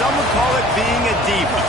some would call it being a diva.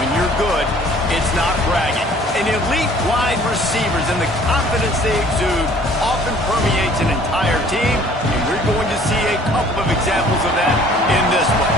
When you're good, it's not bragging. And elite wide receivers and the confidence they exude often permeates an entire team, and we're going to see a couple of examples of that in this one.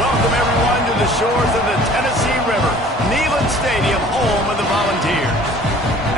Welcome, everyone, to the shores of the Tennessee River, Neyland Stadium, home of the Volunteers.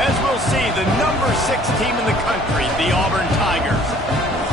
As we'll see, the number 6 team in the country, the Auburn Tigers,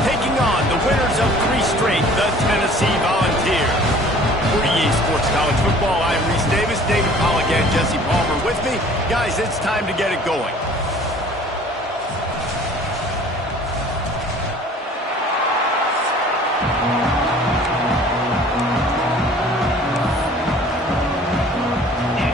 taking on the winners of 3 straight, the Tennessee Volunteers. For EA Sports College Football, I'm Reese Davis, David Pollack, and Jesse Palmer with me. Guys, it's time to get it going.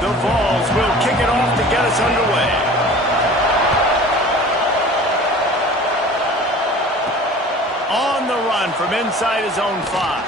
The Vols will kick it off to get us underway. On the run from inside his own 5.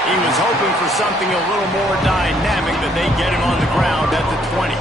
He was hoping for something a little more dynamic, but they get him on the ground at the 20.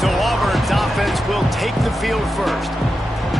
So Auburn's offense will take the field first.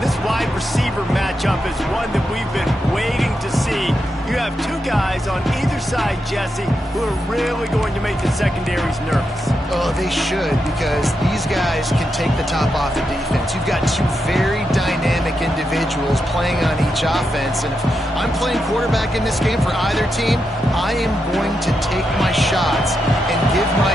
This wide receiver matchup is one that we've been waiting to see. You have 2 guys on either side, Jesse, who are really going to make the secondaries nervous. Oh, they should, because these guys can take the top off the defense. You've got 2 very dynamic individuals playing on each offense, and if I'm playing quarterback in this game for either team, I am going to take my shots and give my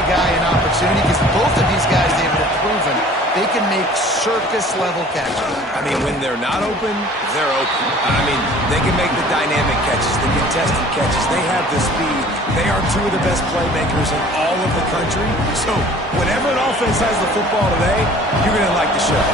guy an opportunity, because both of these guys, David, have proven they can make circus-level catches. I mean, when they're not open, they're open. I mean, they can make the dynamic catches, the contested catches. They have the speed. They are 2 of the best playmakers in all of the country. So, whenever an offense has the football today, you're going to like the show.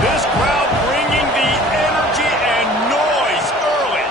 This crowd bringing the energy and noise early.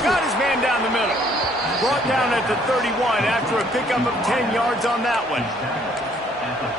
Got his man down the middle. Brought down at the 31 after a pickup of 10 yards on that one.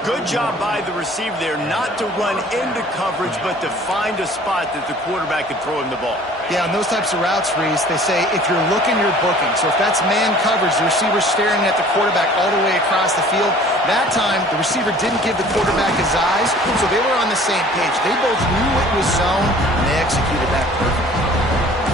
Good job by the receiver there not to run into coverage, but to find a spot that the quarterback could throw him the ball. Yeah, on those types of routes, Reese, they say if you're looking, you're booking. So if that's man coverage, the receiver's staring at the quarterback all the way across the field. That time, the receiver didn't give the quarterback his eyes, so they were on the same page. They both knew it was zone, and they executed that perfectly.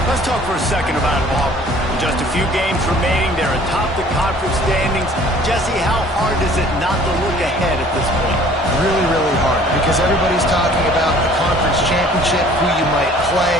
Let's talk for a second about Auburn. With just a few games remaining, they're atop the conference standings. Jesse, how hard is it not to look ahead at this point? Really, really hard, because everybody's talking about the conference championship, who you might play.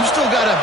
You still got to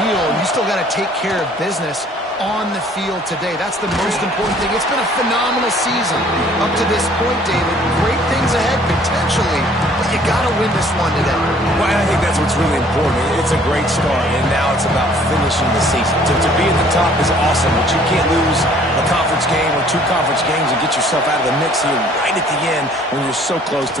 deal, you still got to take care of business on the field today. That's the most important thing. It's been a phenomenal season up to this point, David. Great things ahead, potentially, but you got to win this one today. Well, I think that's what's really important. It's a great start, and now it's about finishing the season. To be at the top is awesome, but you can't lose a conference game or 2 conference games and get yourself out of the mix here right at the end when you're so close to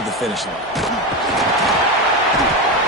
the finish line.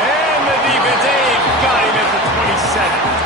And the defense, they've got him at the 27.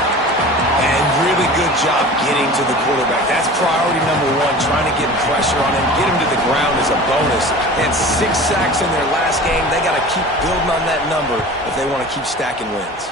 And really good job getting to the quarterback. That's priority number 1, trying to get pressure on him, get him to the ground as a bonus. And 6 sacks in their last game. They got to keep building on that number if they want to keep stacking wins.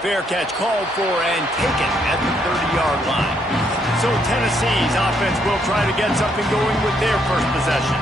Fair catch called for and taken at the 30-yard line. So Tennessee's offense will try to get something going with their first possession.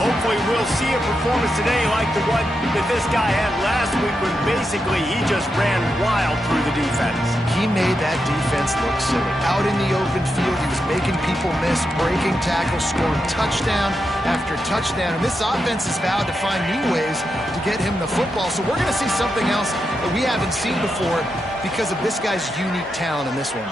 Hopefully we'll see a performance today like the one that this guy had last week when basically he just ran wild through the defense. He made that defense look silly. Out in the open field, he was making people miss, breaking tackles, scoring touchdown after touchdown. And this offense has vowed to find new ways to get him the football. So we're going to see something else that we haven't seen before because of this guy's unique talent in this one.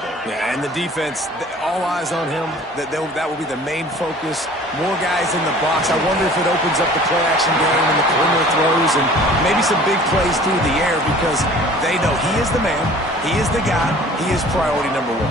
Yeah, and the defense, all eyes on him. That will be the main focus. More guys in the box. I wonder if it opens up the play-action game and the perimeter throws and maybe some big plays through the air because they know he is the man, he is the guy, he is priority number 1.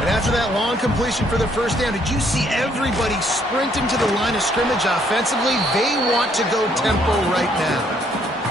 And after that long completion for the first down, did you see everybody sprinting to the line of scrimmage offensively? They want to go tempo right now.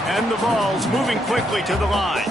And the Vols moving quickly to the line.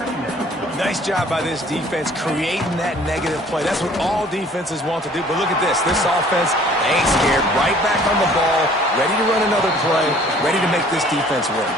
Nice job by this defense creating that negative play. That's what all defenses want to do. But look at this. This offense, they ain't scared. Right back on the ball, ready to run another play, ready to make this defense work.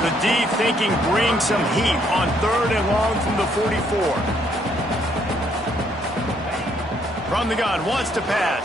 The D thinking bring some heat on 3rd and long from the 44. From the gun, wants to pass.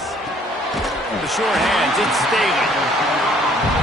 The short hands, it's Staley.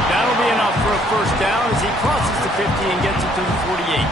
That'll be enough for a first down as he crosses the 50 and gets it to the 48.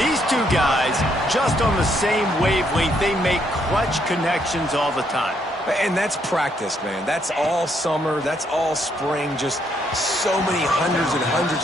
These two guys, just on the same wavelength, they make clutch connections all the time. And that's practice, man. That's all summer. That's all spring. Just so many hundreds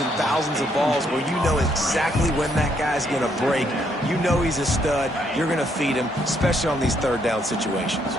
and thousands of balls where you know exactly when that guy's going to break. You know he's a stud. You're going to feed him, especially on these third down situations.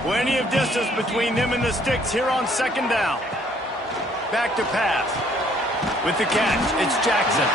Plenty of distance between them and the sticks here on second down. Back to pass. With the catch, it's Jackson.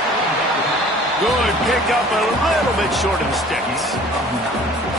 Good pick up a little bit short of the sticks.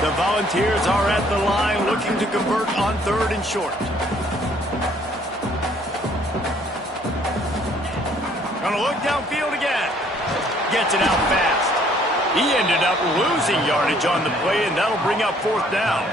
The Volunteers are at the line looking to convert on third and short. Gonna look downfield again. Gets it out fast. He ended up losing yardage on the play, and that'll bring up fourth down.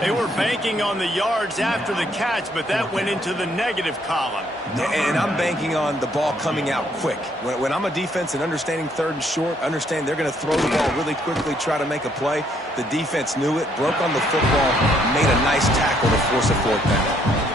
They were banking on the yards after the catch, but that went into the negative column. And I'm banking on the ball coming out quick. When I'm a defense and understanding third and short, understand they're going to throw the ball really quickly, try to make a play. The defense knew it, broke on the football, made a nice tackle to force a fourth down.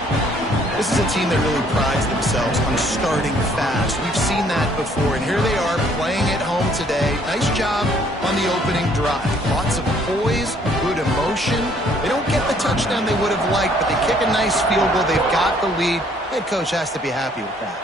This is a team that really prides themselves on starting fast. We've seen that before, and here they are playing at home today. Nice job on the opening drive. Lots of poise, good emotion. They don't get the touchdown they would have liked, but they kick a nice field goal. They've got the lead. Head coach has to be happy with that.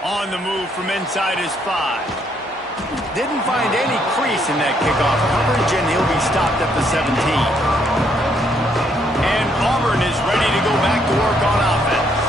On the move from inside his 5. Didn't find any crease in that kickoff coverage, and he'll be stopped at the 17. And Auburn is ready to go back to work on offense.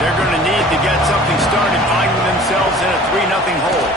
They're going to need to get something started, finding themselves in a 3-0 hole.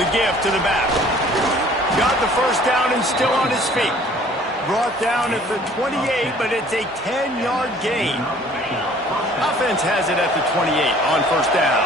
The give to the back. Got the first down and still on his feet. Brought down at the 28, but it's a 10-yard gain. Offense has it at the 28 on first down.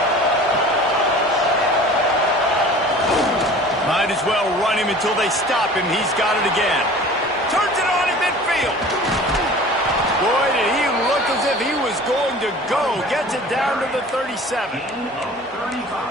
Might as well run him until they stop him. He's got it again. Turns it on in midfield. Boy, did he look as if he was going to go. Gets it down to the 37.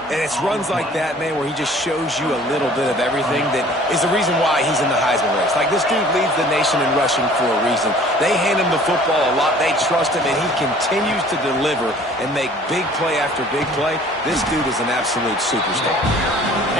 And it's runs like that, man, where he just shows you a little bit of everything that is the reason why he's in the Heisman race. Like, this dude leads the nation in rushing for a reason. They hand him the football a lot. They trust him, and he continues to deliver and make big play after big play. This dude is an absolute superstar.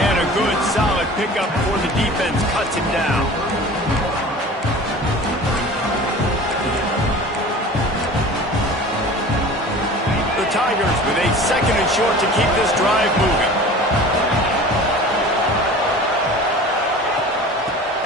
And a good, solid pickup before the defense cuts him down. Tigers with a second and short to keep this drive moving.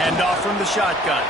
And off from the shotgun.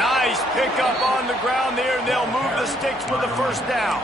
Nice pickup on the ground there, and they'll move the sticks with the first down.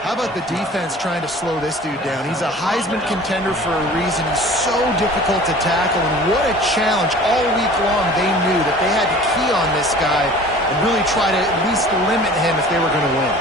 How about the defense trying to slow this dude down? He's a Heisman contender for a reason. He's so difficult to tackle, and what a challenge. All week long, they knew that they had to key on this guy and really try to at least limit him if they were going to win.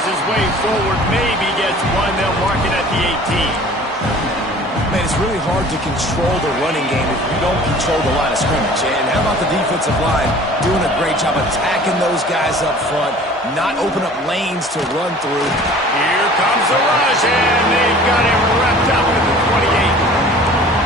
His way forward, maybe gets one. They'll mark it at the 18. Man, it's really hard to control the running game if you don't control the line of scrimmage. And how about the defensive line doing a great job attacking those guys up front, not open up lanes to run through. Here comes the rush, and they've got him wrapped up at the 28.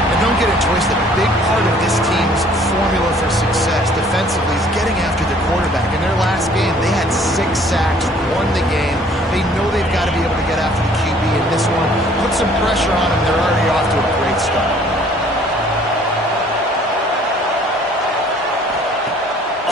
And don't get it twisted. A big part of this team's formula for success defensively is getting after the quarterback. In their last game, they had 6 sacks, won the game. They know they've got to be able to get after the QB in this one. Put some pressure on them. They're already off to a great start.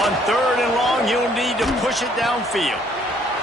On third and long, you'll need to push it downfield.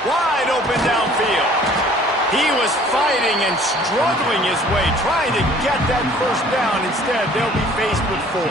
Wide open downfield. He was fighting and struggling his way, trying to get that first down. Instead, they'll be faced with 4.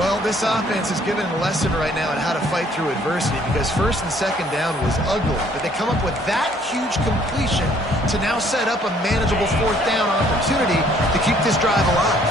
Well, this offense is given a lesson right now on how to fight through adversity, because first and second down was ugly, but they come up with that huge completion to now set up a manageable fourth down opportunity to keep this drive alive.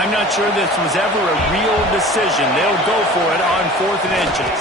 I'm not sure this was ever a real decision. They'll go for it on 4th and inches.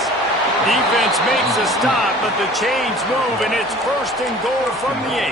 Defense makes a stop, but the chains move, and it's first and goal from the 8.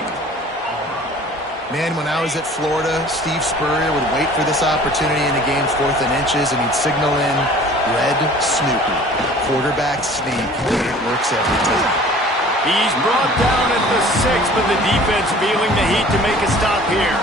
Man, when I was at Florida, Steve Spurrier would wait for this opportunity in a game 4th and inches, and he'd signal in Red Snoopy, quarterback sneak. It works every time. He's brought down at the 6, but the defense feeling the heat to make a stop here.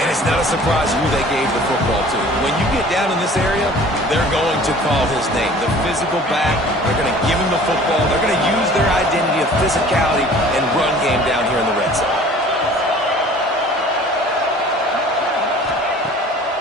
And it's not a surprise who they gave the football to. When you get down in this area, they're going to call his name. The physical back, they're going to give him the football. They're going to use their identity of physicality and run game down here in the red zone.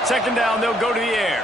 Second down, they'll go to the air.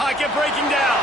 Pocket breaking down.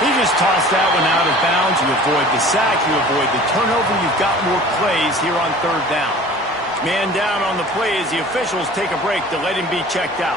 He just tossed that one out of bounds. You avoid the sack, you avoid the turnover. You've got more plays here on third down. Man down on the play as the officials take a break to let him be checked out.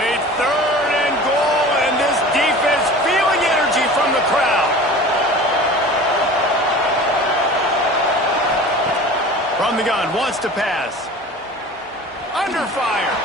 A third and goal, and this defense feeling energy from the crowd. From the gun, wants to pass. Under fire.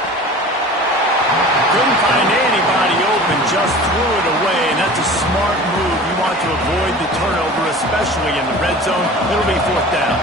Couldn't find anybody open, just threw it away, and that's a smart move. You want to avoid the turnover, especially in the red zone. It'll be fourth down.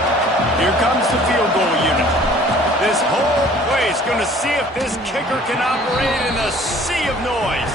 Here comes the field goal unit. This whole place going to see if this kicker can operate in a sea of noise.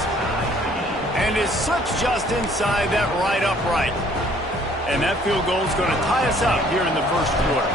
And it slips just inside that right upright. And that field goal is going to tie us up here in the first quarter.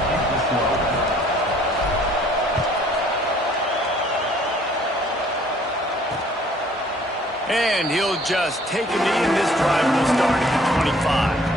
And he'll just take a knee, and this drive will start at the 25.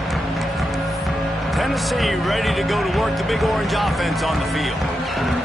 Tennessee ready to go to work the Big Orange offense on the field.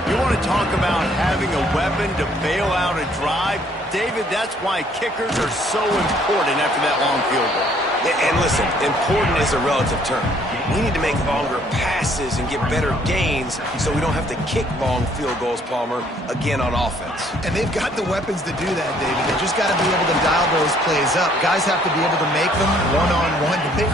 You want to talk about having a weapon to bail out a drive? David, that's why kickers are so important after that long field goal. And listen, important is a relative term. We need to make longer passes and get better gains so we don't have to kick long field goals, Palmer, again on offense. And they've got the weapons to do that, David. They just got to be able to dial those plays up. Guys have to be able to make them one-on-one to make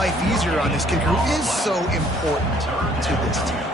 life easier on this kicker, who is so important to this team.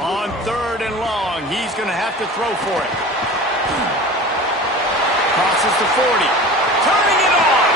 On third and long, he's going to have to throw for it. Crosses the 40. Turning it on.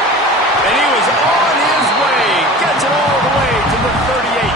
And he was on his way. Gets it all the way to the 38.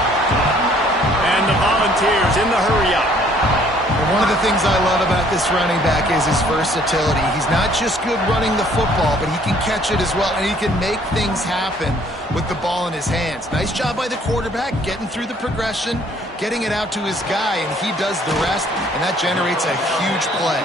And the Volunteers in the hurry-up. And one of the things I love about this running back is his versatility. He's not just good running the football, but he can catch it as well, and he can make things happen with the ball in his hands. Nice job by the quarterback, getting through the progression, getting it out to his guy, and he does the rest, and that generates a huge play.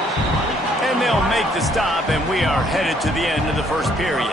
And they'll make the stop, and we are headed to the end of the first period.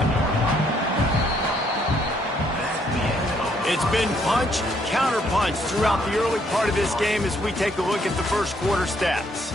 It's been punch, counter-punch throughout the early part of this game as we take a look at the first quarter stats.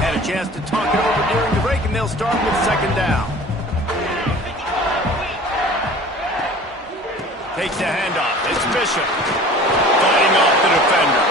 Had a chance to talk it over during the break, and they'll start with second down. Takes the handoff. It's Bishop fighting off the defender.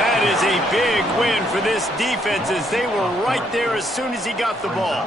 That is a big win for this defense as they were right there as soon as he got the ball.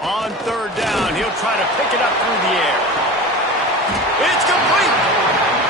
On third down, he'll try to pick it up through the air. It's complete.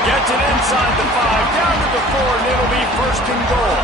Gets it inside the 5, down to the 4, and it'll be first and goal.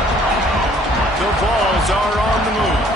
The balls are on the move.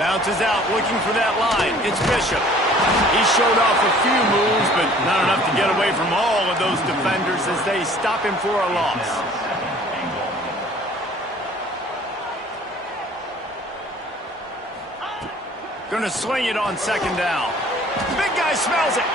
Bounces out, looking for that line. It's Bishop. He showed off a few moves, but not enough to get away from all of those defenders as they stop him for a loss. Gonna swing it on second down. Big guy smells it.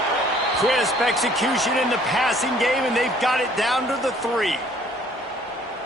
Crisp execution in the passing game, and they've got it down to the 3.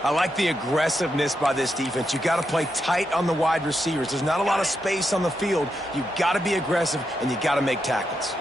I like the aggressiveness by this defense. You got to play tight on the wide receivers. There's not a lot of space on the field. You got to be aggressive, and you got to make tackles.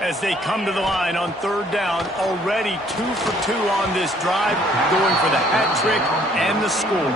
As they come to the line on third down, already 2 for 2 on this drive, going for the hat trick and the score.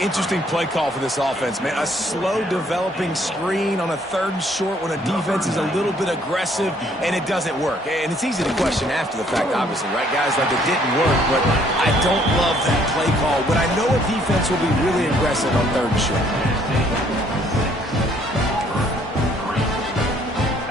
Interesting play call for this offense, man. A slow developing screen on a third and short when a defense is a little bit aggressive, and it doesn't work. And it's easy to question after the fact, obviously, right, guys? Like, it didn't work, but I don't love that play call. But I know a defense will be really aggressive on third and short.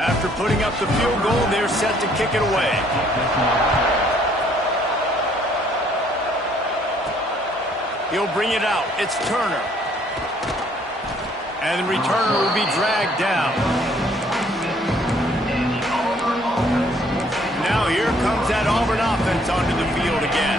After putting up the field goal, they're set to kick it away. He'll bring it out. It's Turner. And the returner will be dragged down. that Auburn offense onto the field again.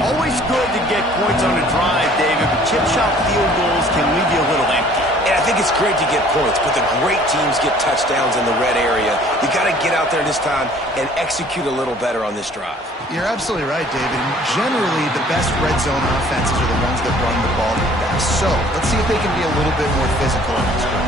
Always good to get points on a drive, David, but chip shot field goals can leave you a little empty. And I think it's great to get points, but the great teams get touchdowns in the red area. You got to get out there this time and execute a little better on this drive. You're absolutely right, David. Generally, the best red zone offenses are the ones that run the ball the best. So let's see if they can be a little bit more physical on this one.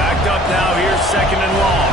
Backed up now. Here's 2nd and long.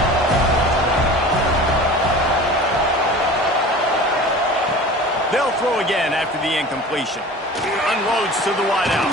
They'll throw again after the incompletion. Unloads to the wideout.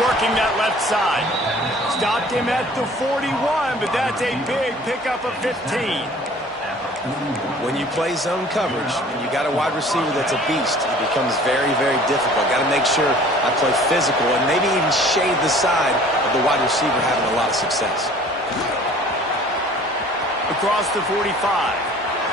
Working that left side. Stopped him at the 41, but that's a big pickup of 15. When you play zone coverage and you got a wide receiver that's a beast, it becomes very, very difficult. Got to make sure I play physical and maybe even shade the side of the wide receiver having a lot of success. Across the 45.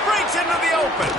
Breaks into the open.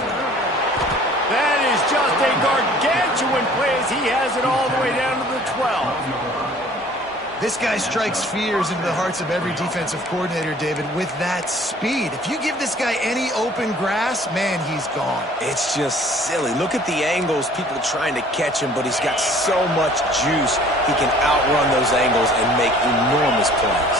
That is just a gargantuan play as he has it all the way down to the 12. This guy strikes fears into the hearts of every defensive coordinator, David, with that speed. If you give this guy any open grass, man, he's gone. It's just silly. Look at the angles, people trying to catch him, but he's got so much juice. He can outrun those angles and make enormous plays.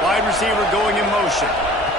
Wide receiver going in motion.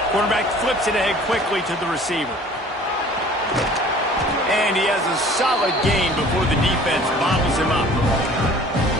Quarterback flips it ahead quickly to the receiver. And he has a solid gain before the defense bottles him up.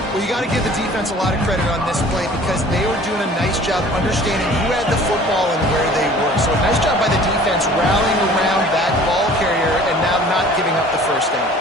Well, you got to give the defense a lot of credit on this play because they were doing a nice job understanding who had the football and where they were. So a nice job by the defense rallying around that ball carrier and now not giving up the first down.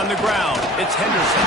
On the ground, it's Henderson.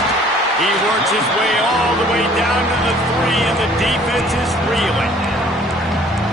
He works his way all the way down to the 3, and the defense is reeling.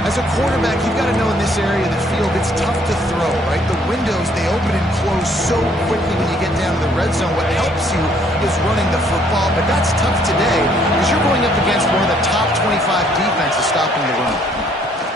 As a quarterback, you've got to know in this area of the field, it's tough to throw, right? The windows, they open and close so quickly when you get down to the red zone. What helps you is running the football, but that's tough today because you're going up against one of the top 25 defenses stopping the run.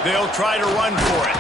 They'll try to run for it.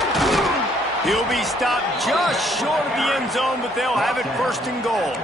He'll be stopped just short of the end zone, but they'll have it 1st and goal.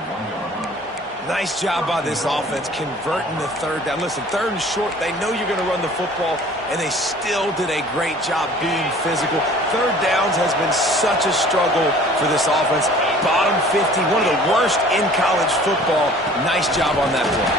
Nice job by this offense converting the 3rd down. Listen, 3rd and short, they know you're going to run the football, and they still did a great job being physical. 3rd downs has been such a struggle for this offense. Bottom 50, one of the worst in college football. Nice job on that play.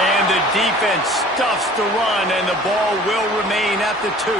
And the defense stuffs the run, and the ball will remain at the 2.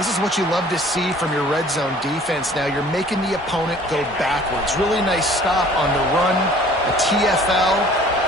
This is what you love to see from your red zone defense now. You're making the opponent go backwards. Really nice stop on the run, a TFL.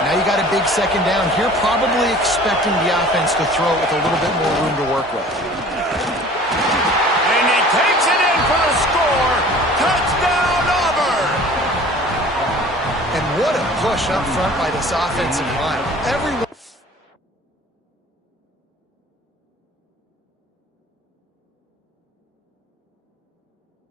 Now you got a big 2nd down. Here probably expecting the offense to throw with a little bit more room to work with. And he takes it in for the score. Touchdown, Auburn! And what a push up front by this offensive line. Everyone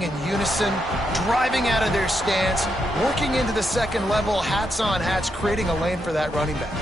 in unison, driving out of their stance, working into the second level, hats on hats, creating a lane for that running back.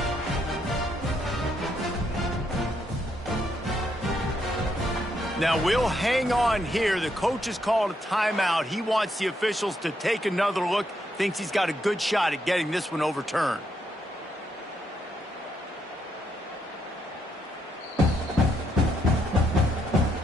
Now we'll hang on here. The coach has called a timeout. He wants the officials to take another look. Thinks he's got a good shot at getting this one overturned.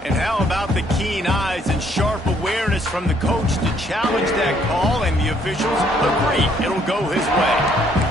And how about the keen eyes and sharp awareness from the coach to challenge that call, and the officials agree it'll go his way.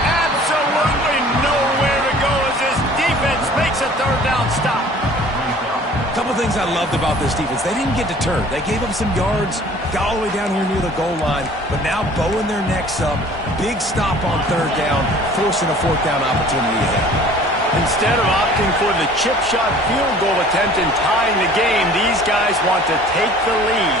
Things I loved about this defense. They didn't get deterred. They gave up some yards, got all the way down here near the goal line, but now bowing their necks up, big stop on third down, forcing a fourth down opportunity ahead. Instead of opting for the chip shot field goal attempt and tying the game, these guys want to take the lead.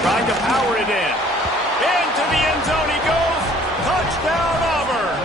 Trying to power it in. Into the end zone he goes. Touchdown Auburn.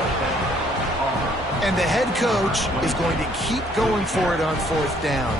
And the head coach is going to keep going for it on fourth down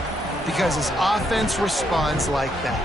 because his offense responds like that.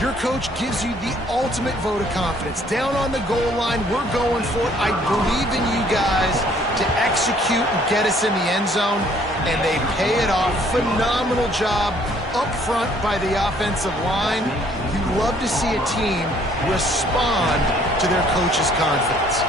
Your coach gives you the ultimate vote of confidence. Down on the goal line, we're going for it. I believe in you guys to execute and get us in the end zone, and they pay it off. Phenomenal job up front by the offensive line. You love to see a team respond to their coach's confidence.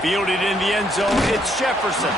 Fielded in the end zone, it's Jefferson.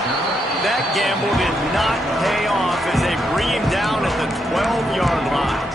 That gamble did not pay off as they bring him down at the 12-yard line.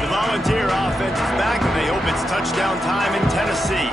The Volunteer offense is back, and they hope it's touchdown time in Tennessee.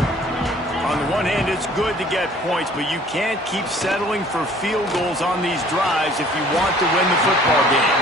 On the one hand, it's good to get points, but you can't keep settling for field goals on these drives if you want to win the football game.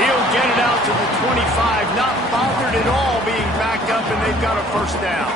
He'll get it out to the 25, not bothered at all being backed up, and they've got a first down.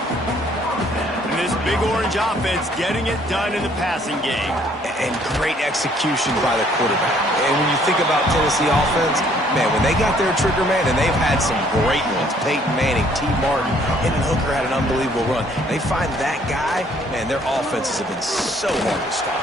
This big orange offense getting it done in the passing game. And great execution by the quarterback. And when you think about Tennessee offense, man, when they got their trigger man, and they've had some great ones, Peyton Manning, T. Martin, and Hooker had an unbelievable run. They find that guy, man, their offenses have been so hard to stop.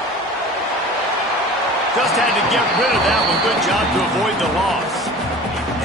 Just had to get rid of that one. Good job to avoid the loss.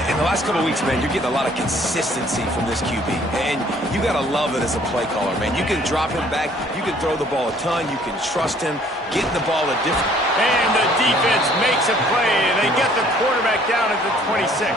In the last couple of weeks, man, you're getting a lot of consistency from this QB. And you got to love it as a play caller, man. You can drop him back. You can throw the ball a ton. You can trust him. Getting the ball a different... And the defense makes a play, and they get the quarterback down at the 26.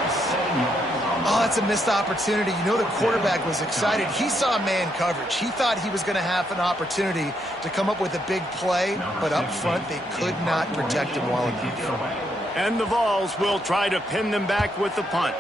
Oh, that's a missed opportunity. You know the quarterback was excited. He saw man coverage. He thought he was going to have an opportunity to come up with a big play, but up front they could not protect him well enough. And the Vols will try to pin them back with the punt.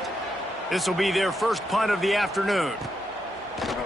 This will be their first punt of the afternoon.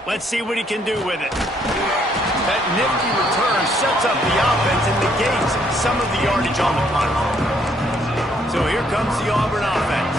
Let's see what he can do with it. That nifty return sets up the offense and negates some of the yardage on the punt. So here comes the Auburn offense.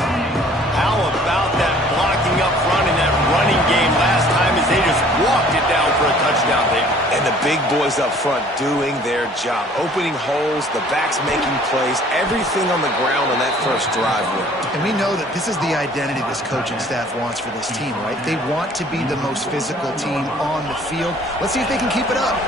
How about that blocking up front in that running game last time as they just walked it down for a touchdown there. And the big boys up front doing their job. Opening holes, the backs making plays, everything on the ground on that first drive worked. And we know that this is the identity this coaching staff wants for this team, right? They want to be the most physical team on the field. Let's see if they can keep it up.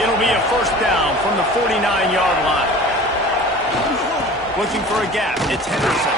It'll be a first down from the 49-yard line. Looking for a gap. It's Henderson.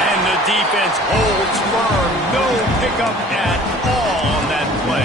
And the defense holds firm. No pickup at all on that play.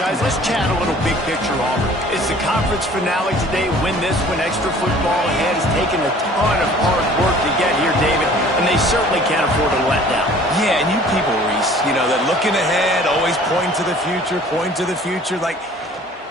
Guys, let's chat a little big picture, Auburn. It's the conference finale today. Win this one. Extra football ahead has taken a ton of hard work to get here, David, and they certainly can't afford to let down. Yeah, and you people, Reese, you know, that looking ahead, always point to the future, like...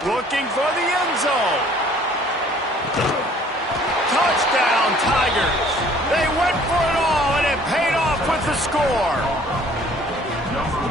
Looking for the end zone. Touchdown, Tigers. They went for it all, and it paid off with the score.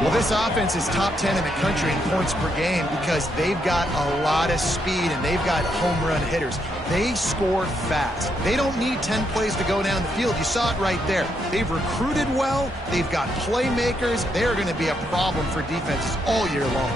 Well, this offense is top 10 in the country in points per game because they've got a lot of speed and they've got home run hitters. They score fast. They don't need 10 plays to go down the field. You saw it right there. They've recruited well. They've got playmakers. They're going to be a problem for defenses all year long.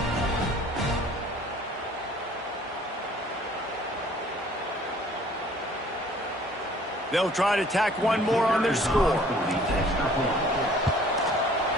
They'll try to tack one more on their score.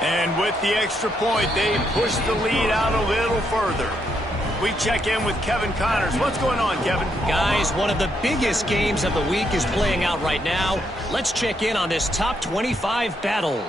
And with the extra point, they push the lead out a little further. We check in with Kevin Connors. What's going on, Kevin? Guys, one of the biggest games of the week is playing out right now. Let's check in on this top 25 battle.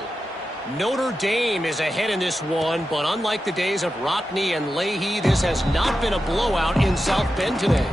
Notre Dame is ahead in this one, but unlike the days of Rockne and Leahy, this has not been a blowout in South Bend today.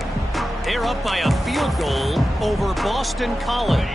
They're up by a field goal over Boston College.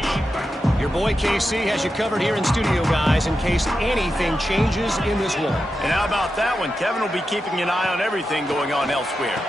Your boy KC has you covered here in studio, guys, in case anything changes in this one. And how about that one? Kevin will be keeping an eye on everything going on elsewhere.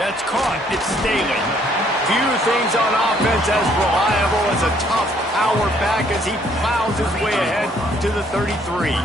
That's caught. It's Staley. Few things on offense as reliable as a tough power back as he plows his way ahead to the 33.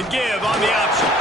The give on the option.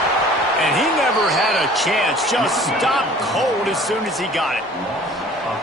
And he never had a chance. Just stopped cold as soon as he got it.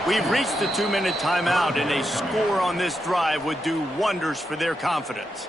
We've reached the 2-minute timeout, and a score on this drive would do wonders for their confidence.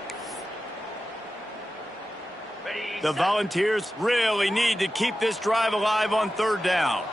The Volunteers really need to keep this drive alive on third down.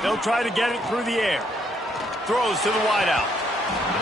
They'll try to get it through the air. Throws to the wideout.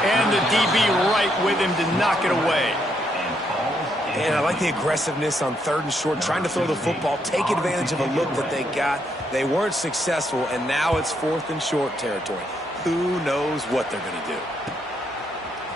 And the DB right with him to knock it away. And I like the aggressiveness on 3rd and short, trying to throw the football, take advantage of a look that they got. They weren't successful, and now it's 4th and short territory. Who knows what they're going to do?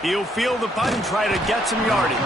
He'll field the punt and try to get some yardage.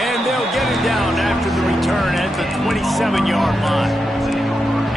And they'll get it down after the return at the 27-yard line.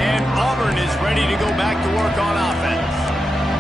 And Auburn is ready to go back to work on offense.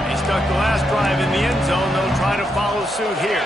They stuck the last drive in the end zone. They'll try to follow suit here.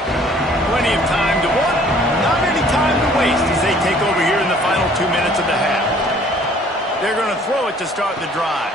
Plenty of time to work. Not any time to waste as they take over here in the final 2 minutes of the half. They're going to throw it to start the drive.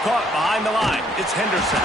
Caught behind the line. It's Henderson.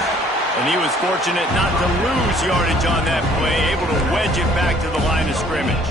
And he was fortunate not to lose yardage on that play, able to wedge it back to the line of scrimmage.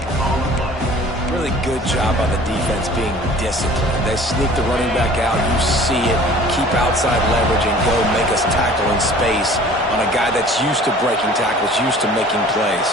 Really good job on the defense being disciplined. They sneak the running back out. You see it. Keep outside leverage and go make us tackle in space on a guy that's used to breaking tackles, used to making plays.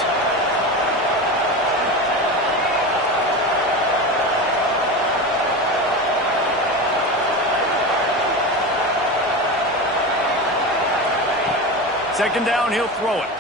Second down, he'll throw it.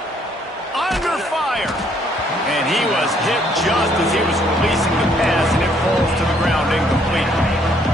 Under fire. And he was hit just as he was releasing the pass, and it falls to the ground incomplete.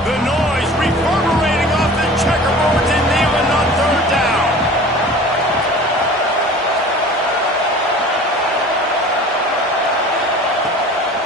The noise reverberating off the checkerboards and Neyland on 3rd down.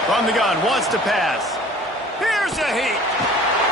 From the gun, wants to pass. Here's a heat.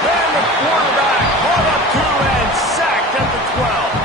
And the quarterback caught up to and sacked at the 12.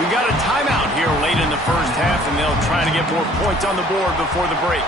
We got a timeout here late in the first half, and they'll try to get more points on the board before the break.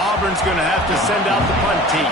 Auburn's going to have to send out the punt team.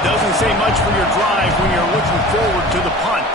Doesn't say much for your drive when you're looking forward to the punt.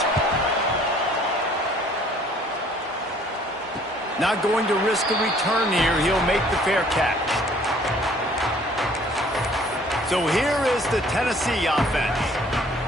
Not going to risk a return here. He'll make the fair catch. So here is the Tennessee offense.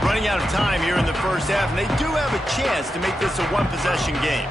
Running out of time here in the first half, and they do have a chance to make this a one-possession game.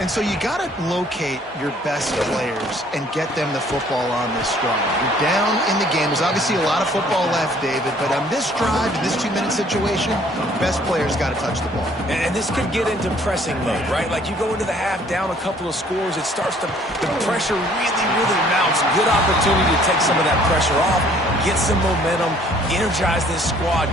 And so you got to locate your best players and get them the football on this drive. You're down in the game. There's obviously a lot of football left, David, but on this drive, in this 2-minute situation, best players got to touch the ball. And this could get into pressing mode, right? Like you go into the half down a couple of scores, it starts to, the pressure really mounts. Good opportunity to take some of that pressure off, get some momentum, energize this squad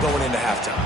going into halftime.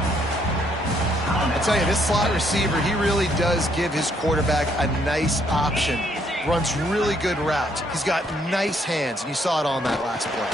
I tell you, this slot receiver, he really does give his quarterback a nice option. Runs really good routes. He's got nice hands, and you saw it all in that last play.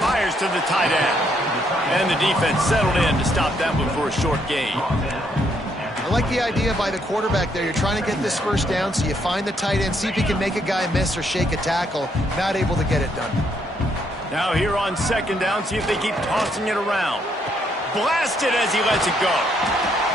Fires to the tight end. And the defense settled in to stop that one for a short gain. I like the idea by the quarterback there. You're trying to get this first down, so you find the tight end, see if he can make a guy miss or shake a tackle. Not able to get it done. Now here on second down, see if they keep tossing it around. Blasted as he lets it go.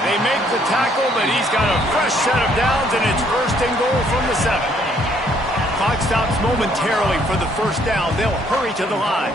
They make the tackle, but he's got a fresh set of downs, and it's first and goal from the 7. Clock stops momentarily for the first down. They'll hurry to the line.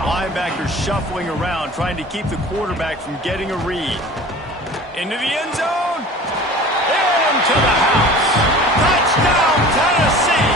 Linebackers shuffling around, trying to keep the quarterback from getting a read. Into the end zone. Into the house. Touchdown, Tennessee!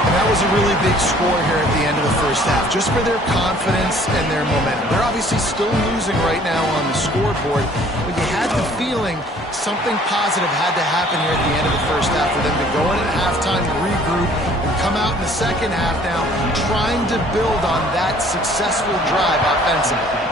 And that was a really big score here at the end of the first half, just for their confidence and their momentum. They're obviously still losing right now on the scoreboard, but you had the feeling something positive had to happen here at the end of the first half for them to go in at halftime, regroup, and come out in the second half now trying to build on that successful drive offensively.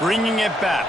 Bringing it back.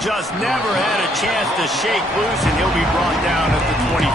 Just never had a chance to shake loose, and he'll be brought down at the 24.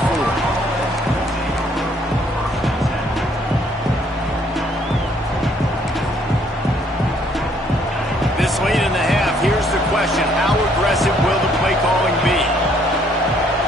This late in the half, here's the question. How aggressive will the play calling be?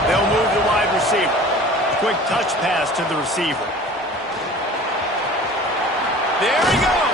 They'll move the wide receiver. Quick touch pass to the receiver. There he goes.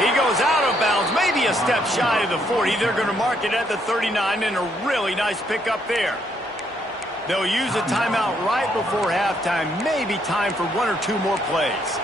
He goes out of bounds, maybe a step shy of the 40. They're going to mark it at the 39, and a really nice pickup there. They'll use a timeout right before halftime. Maybe time for 1 or 2 more plays.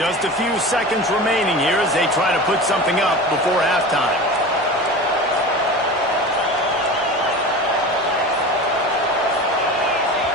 Just a few seconds remaining here as they try to put something up before halftime.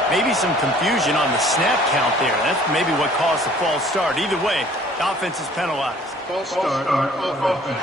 Maybe some confusion on the snap count there. That's maybe what caused the false start. Either way, the offense is penalized. False start on offense.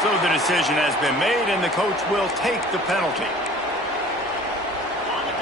So the decision has been made, and the coach will take the penalty.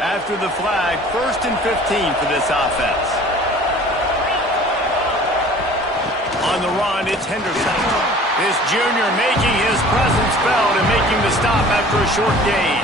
After the flag, 1st and 15 for this offense. On the run, it's Henderson. This junior making his presence felt and making the stop after a short gain.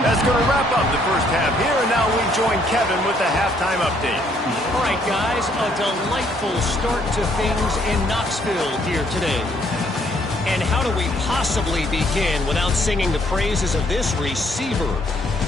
That's going to wrap up the first half here, and now we join Kevin with the halftime update. All right, guys, a delightful start to things in Knoxville here today. And how do we possibly begin without singing the praises of this receiver?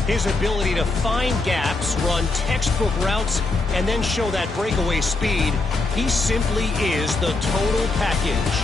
His ability to find gaps, run textbook routes, and then show that breakaway speed. He simply is the total package.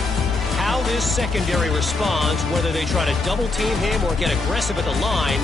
How this secondary responds, whether they try to double-team him or get aggressive at the line,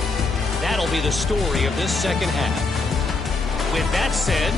that'll be the story of this second half. With that said,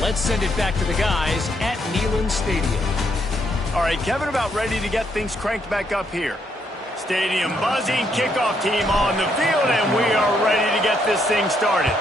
let's send it back to the guys at Neyland Stadium. All right, Kevin, about ready to get things cranked back up here. Stadium buzzing, kickoff team on the field, and we are ready to get this thing started.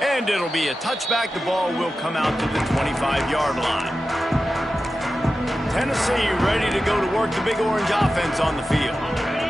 And it'll be a touchback. The ball will come out to the 25-yard line. Tennessee ready to go to work the Big Orange offense on the field.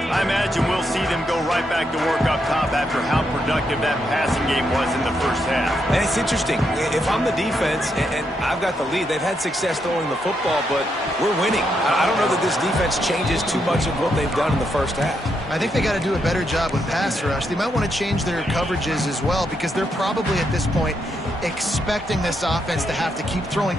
I imagine we'll see them go right back to work up top after how productive that passing game was in the first half. And it's interesting. If I'm the defense and I've got the lead, they've had success throwing the football, but we're winning. I don't know that this defense changes too much of what they've done in the first half. I think they got to do a better job with pass rush. They might want to change their coverages as well, because they're probably at this point expecting this offense to have to keep throwing,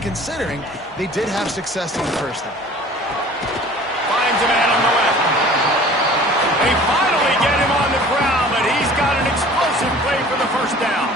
considering they did have success in the first half. Finds a man on the left. They finally get him on the ground, but he's got an explosive play for the first down.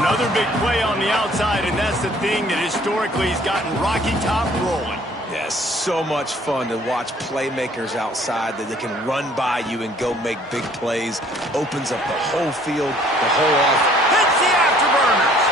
Another big play on the outside, and that's the thing that historically has gotten Rocky Top rolling. Yeah, so much fun to watch playmakers outside that they can run by you and go make big plays. Opens up the whole field, the whole off. Hits the afterburners.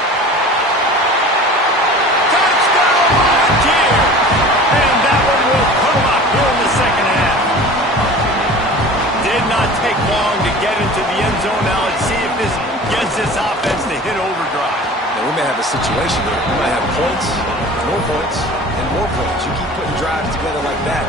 Touchdown, Volunteers! And that one will come up here in the second half. Did not take long to get into the end zone. Now let's see if this gets this offense to hit overdrive. Now, we may have a situation here. We might have points, more points, and more points. You keep putting drives together like that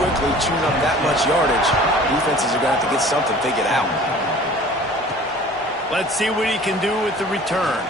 quickly, chewing up that much yardage, defenses are going to have to get something figured out. Let's see what he can do with the return.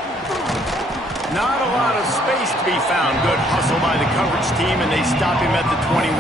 Not a lot of space to be found. Good hustle by the coverage team, and they stop him at the 21.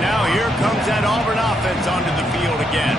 Now here comes that Auburn offense onto the field again.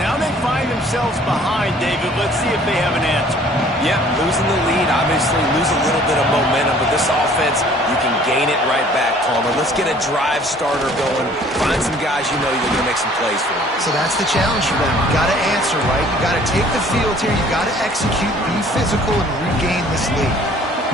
Now they find themselves behind, David. Let's see if they have an answer. Yep, losing the lead, obviously. obviously lose a little bit of momentum, but this offense, you can gain it right back, Palmer. Let's get a drive starter going. Find some guys you know you're going to make some plays for. So that's the challenge for them. You got to answer, right? You got to take the field here. You got to execute, be physical, and regain this lead.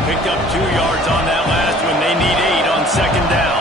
Picked up 2 yards on that last one. They need 8 on second down.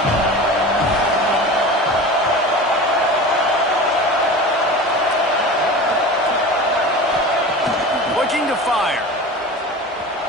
Looking to fire.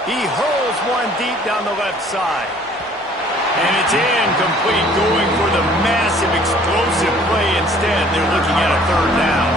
He hurls one deep down the left side. And it's incomplete, going for the massive explosive play instead. They're looking at a third down.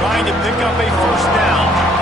Trying to pick up a first down.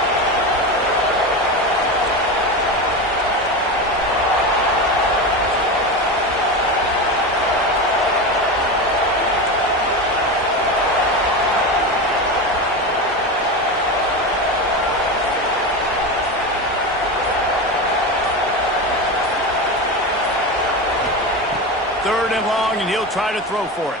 Third and long, and he'll try to throw for it.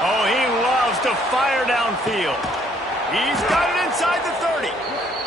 Oh, he loves to fire downfield. He's got it inside the 30.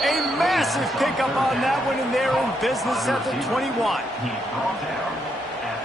A massive pickup on that one, and they're in business at the 21.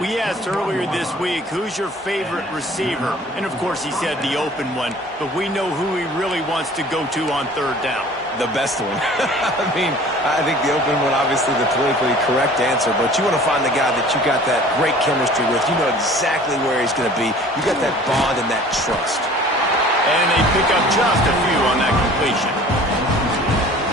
We asked earlier this week, who's your favorite receiver? And, of course, he said the open one, but we know who he really wants to go to on third down. The best one. I mean, I think the open one, obviously the politically correct answer, but you want to find the guy that you got that great chemistry with. You know exactly where he's going to be. You got that bond and that trust. And they pick up just a few on that completion.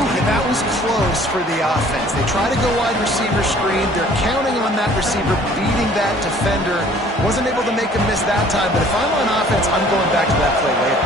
Ooh, and that was close for the offense. They try to go wide receiver screen. They're counting on that receiver beating that defender. Wasn't able to make a miss that time, but if I'm on offense, I'm going back to that play later.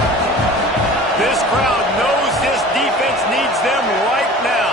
This crowd knows this defense needs them right now.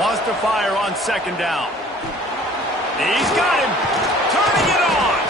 Wants to fire on second down. He's got him. Turning it on.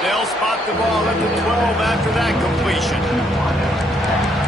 They'll spot the ball at the 12 after that completion.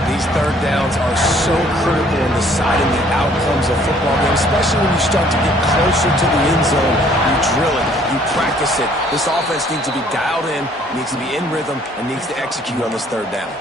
These third downs are so critical in deciding the outcomes of football games, especially when you start to get closer to the end zone. You drill it, you practice it. This offense needs to be dialed in, needs to be in rhythm, and needs to execute on this third down.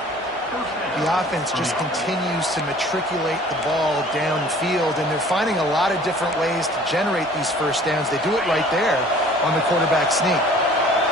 The offense just continues to matriculate the ball downfield, and they're finding a lot of different ways to generate these first downs. They do it right there on the quarterback sneak.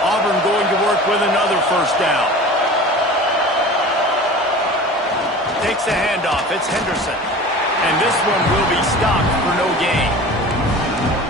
Auburn going to work with another first down. Takes the handoff. It's Henderson. And this one will be stopped for no gain.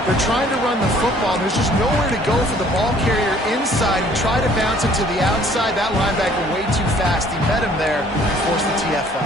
They're trying to run the football. There's just nowhere to go for the ball carrier inside and try to bounce it to the outside. That linebacker way too fast. He met him there and forced the TFL.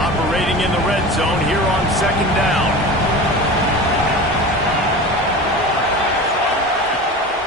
Operating in the red zone here on second down.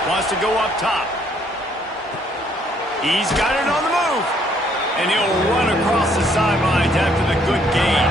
Wants to go up top. He's got it on the move. And he'll run across the sidelines after the good gain.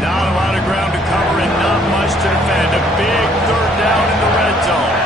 Not a lot of ground to cover and not much to defend. A big third down in the red zone.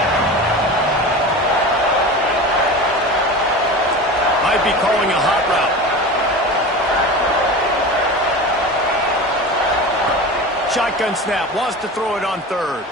Might be calling a hot route. Shotgun snap. Wants to throw it on third.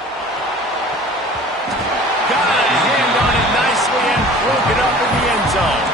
Got a hand on it nicely and broke it up in the end zone.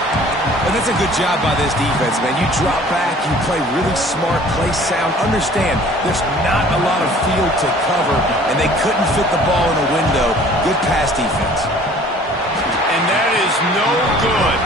And that's a good job by this defense, man. You drop back, you play really smart, play sound. Understand, there's not a lot of field to cover, and they couldn't fit the ball in a window. Good pass defense. And that is no good.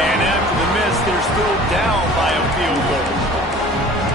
And after the miss, they're still down by a field goal.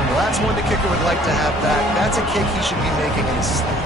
Well, that's one the kicker would like to have back. That's a kick he should be making in his sleep.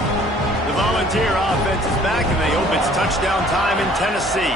The Volunteer offense is back, and they hope it's touchdown time in Tennessee.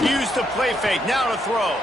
Used to play fake, now to throw.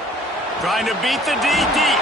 Trying to beat the D deep.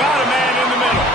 Got a man in the middle.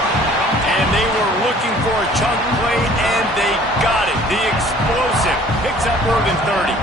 And they were looking for a chunk play, and they got it. The explosive picks up more than 30.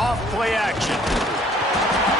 Off play action.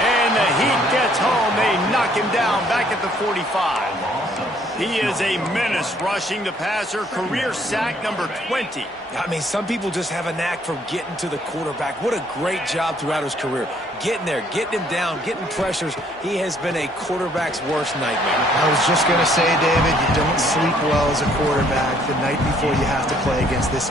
And the Heat gets gets home. They knock him down back at the 45. He is a menace rushing the passer. Career sack number 20. I mean, some people just have a knack for getting to the quarterback. What a great job throughout his career. Getting there, getting him down, getting pressures. He has been a quarterback's worst nightmare. I was just going to say, David, you don't sleep well as a quarterback the night before you have to play against this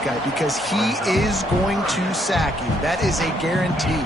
guy because he is going to sack you. That is a guarantee.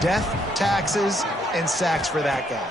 Death, taxes, and sacks for that guy.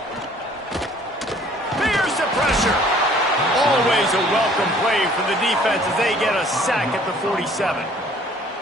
Here's the pressure. Always a welcome play for the defense as they get a sack at the 47.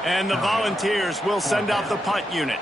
And the Volunteers will send out the punt unit.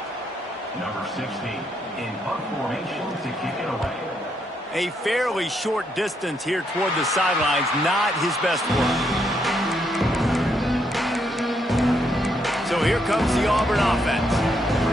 Number 16 in punt formation to kick it away. A fairly short distance here toward the sidelines, not his best work. So here comes the Auburn offense.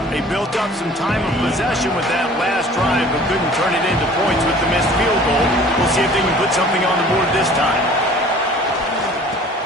They built up some time of possession with that last drive, but couldn't turn it into points with the missed field goal. We'll see if they can put something on the board this time.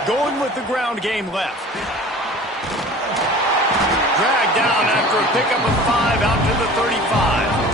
Going with the ground game left. Dragged down after a pickup of 5 out to the 35.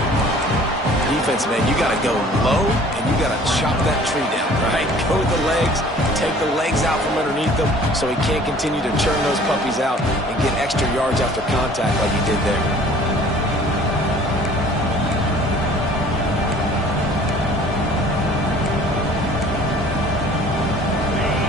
Defense, man, you got to go low, and you got to chop that tree down, right? Go with the legs, take the legs out from underneath them so he can't continue to churn those puppies out and get extra yards after contact like he did there.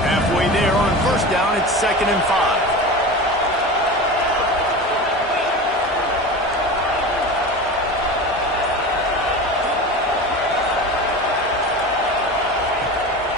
Halfway there on first down, it's 2nd and 5.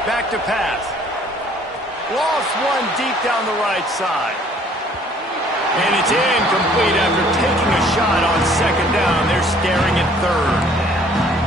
Back to pass. Lost one deep down the right side. And it's incomplete after taking a shot on 2nd down. They're staring at 3rd.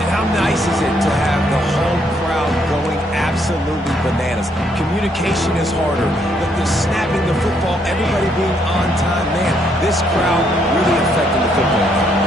And how nice is it to have the home crowd going absolutely bananas? Communication is harder. The snapping the football, everybody being on time. Man, this crowd really affecting the football game.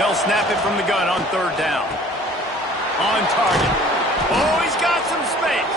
They'll snap it from the gun on 3rd down. On target. Oh, he's got some space.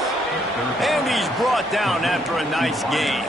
And he's brought down after a nice gain.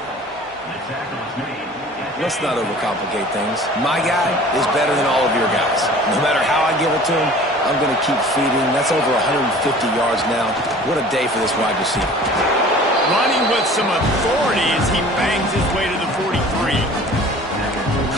Let's not overcomplicate things. My guy is better than all of your guys. No matter how I give it to him, I'm going to keep feeding. That's over 150 yards now. What a day for this wide receiver. Running with some authority as he bangs his way to the 43.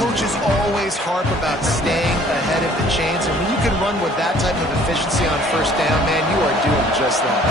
Coaches always harp about staying ahead of the chains, and when you can run with that type of efficiency on 1st down, man, you are doing just that.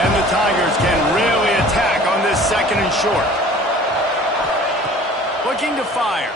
And the Tigers can really attack on this 2nd and short. Looking to fire.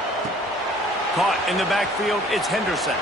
Caught in the backfield, it's Henderson.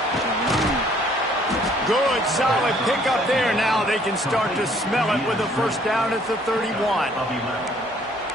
Good, solid pickup there. Now they can start to smell it with a 1st down at the 31.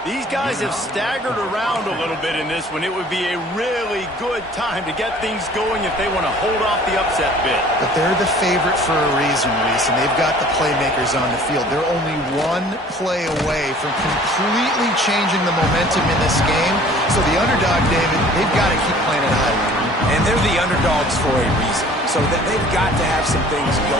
These guys have staggered around a little bit in this one. It would be a really good time to get things going if they want to hold off the upset bid. But they're the favorite for a reason, Reese, and they've got the playmakers on the field. They're only one play away from completely changing the momentum in this game. So the underdog, David, they've got to keep playing it high. And they're the underdogs for a reason. So that they've got to have some things go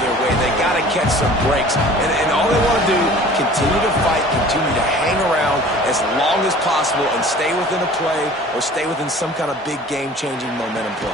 their way. They got to catch some breaks. And all they want to do, continue to fight, continue to hang around as long as possible and stay within a play or stay within some kind of big game-changing momentum play.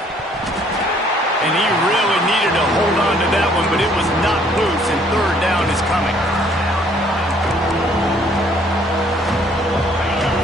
And he really needed to hold on to that one, but it was not loose, and 3rd down is coming.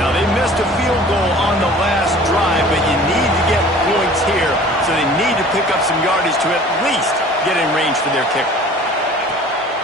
Now, they missed a field goal on the last drive, but you need to get points here, so they need to pick up some yardage to at least get in range for their kicker.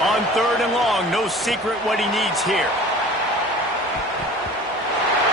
On 3rd and long, no secret what he needs here.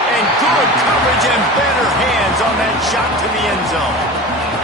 And good coverage and better hands on that shot to the end zone.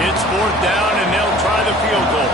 It's 4th down, and they'll try the field goal.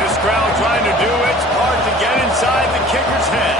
This crowd trying to do its part to get inside the kicker's head.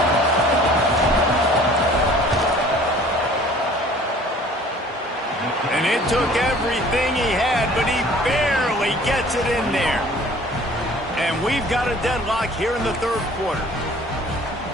And it took everything he had, but he barely gets it in there. And we've got a deadlock here in the 3rd quarter.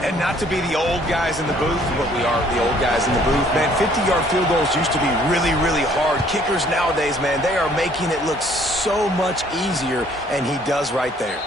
And not to be the old guys in the booth, but we are the old guys in the booth. Man, 50-yard field goals used to be really, really hard. Kickers nowadays, man, they are making it look so much easier, and he does right there.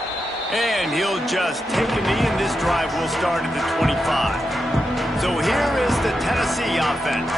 And he'll just take a knee, and this drive will start at the 25. So here is the Tennessee offense.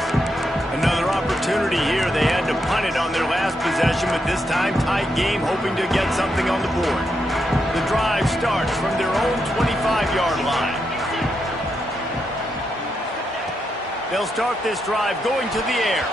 Another opportunity opportunity here. They had to punt it on their last possession, but this time tight game, hoping to get something on the board. The drive starts from their own 25-yard line. They'll start this drive going to the air.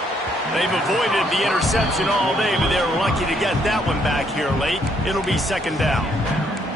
They've avoided the interception all day, but they're lucky to get that one back here late. It'll be second down.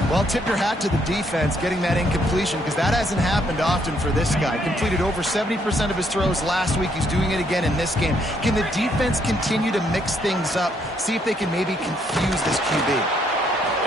Well, tip your hat to the defense getting that incompletion, because that hasn't happened often for this guy. Completed over 70% of his throws last week. He's doing it again in this game. Can the defense continue to mix things up, see if they can maybe confuse this QB?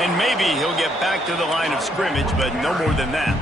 And maybe he'll get back to the line of scrimmage, but no more than that.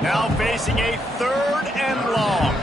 Now facing a 3rd and long.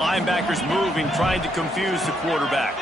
Linebackers moving, trying to confuse the quarterback.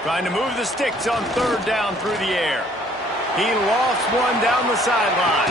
Trying to move the sticks on 3rd down through the air. He lost one down the sideline.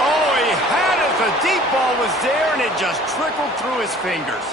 Oh, he had it. The deep ball was there, and it just trickled through his fingers.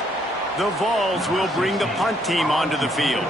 The Vols will bring the punt team onto the field.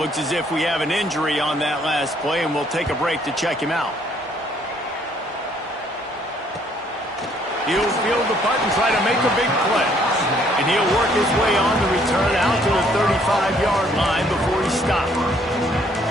Looks as if we have an injury on that last play, and we'll take a break to check him out. He'll field the punt and try to make a big play. And he'll work his way on the return out to the 35-yard line before he stops.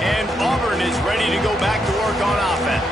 And Auburn is ready to go back to work on offense.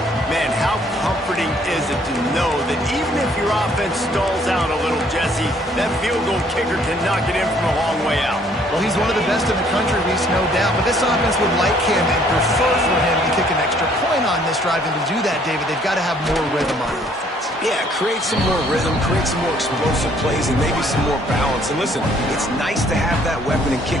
Man, how comforting is it to know that even if your offense stalls out a little, Jesse, that field goal kicker can knock it in from a long way out. Well, he's one of the best in the country, Reese, no doubt. But this offense would like him and prefer for him to kick an extra point on this drive. And to do that, David, they've got to have more rhythm on offense. Yeah, create some more rhythm, create some more explosive plays, and maybe some more balance. And listen, it's nice to have that weapon and kick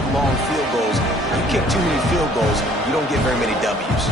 long field goals. If you kick too many field goals, you don't get very many W's.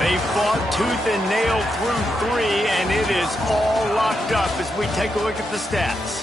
They fought tooth and nail through 3, and it is all locked up as we take a look at the stats.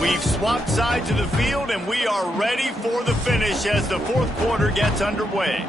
We've swapped sides of the field, and we are ready for the finish as the 4th quarter gets underway.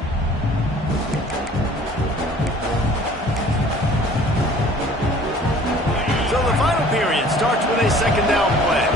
So the final period starts with a 2nd down play.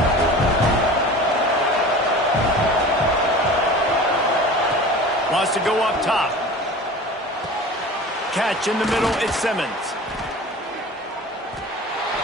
Wants to go up top. Catch in the middle, it's Simmons.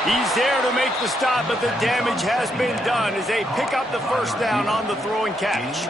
He's there to make the stop, but the damage has been done as they pick up the 1st down on the throw and catch.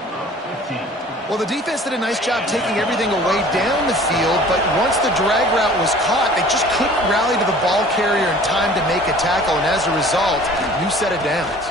Well, the defense did a nice job taking everything away down the field, but once the drag route was caught, they just couldn't rally to the ball carrier in time to make a tackle, and as a result, new set of downs.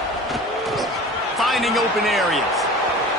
Finding open areas.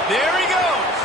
There he goes.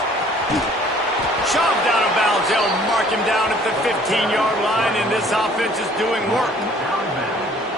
Shoved out of bounds. They'll mark him down at the 15-yard line, and this offense is doing work.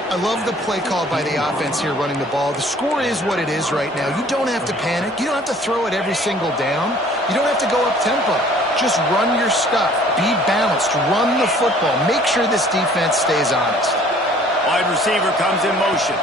I love the play call by the offense here running the ball. The score is what it is right now. You don't have to panic. You don't have to throw it every single down. You don't have to go up-tempo. Just run your stuff. Be balanced. Run the football. Make sure this defense stays honest. Wide receiver comes in motion.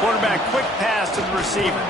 Quarterback quick pass to the receiver.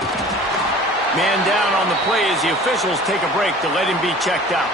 Man down on the play as the officials take a break to let him be checked out.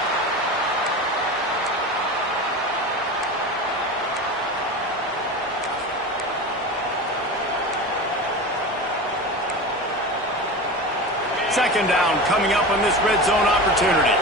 Second down coming up on this red zone opportunity.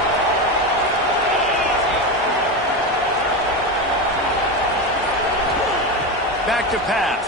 Back to pass.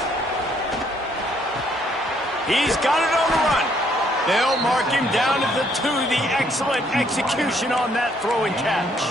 He's got it on the run. They'll mark him down at the 2. The excellent execution on that throw and catch.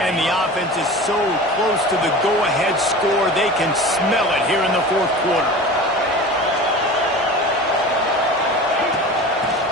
And the offense is so close to the go-ahead score, they can smell it here in the 4th quarter.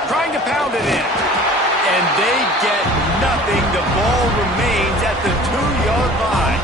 Trying to pound it in. And they get nothing. The ball remains at the 2-yard line.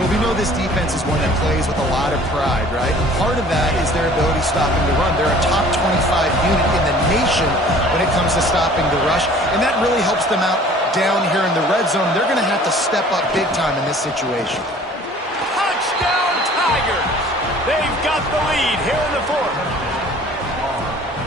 Well, we know this defense is one that plays with a lot of pride, right? Part of that is their ability stopping the run. They're a top 25 unit in the nation when it comes to stopping the rush, and that really helps them out down here in the red zone. They're going to have to step up big time in this situation. Touchdown, Tigers! the lead here in the fourth.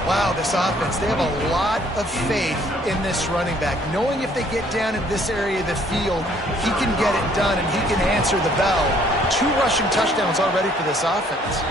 Wow, this offense, they have a lot of faith in this running back, knowing if they get down in this area of the field, he can get it done and he can answer the bell. 2 rushing touchdowns already for this offense.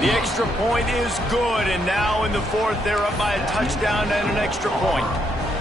The extra point is good, and now in the fourth, they're up by a touchdown and an extra point.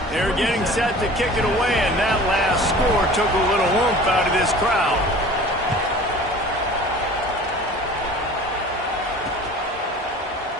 They're getting set to kick it away, and that last score took a little oomph out of this crowd.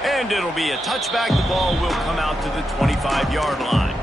And it'll be a touchback. The ball will come out to the 25-yard line.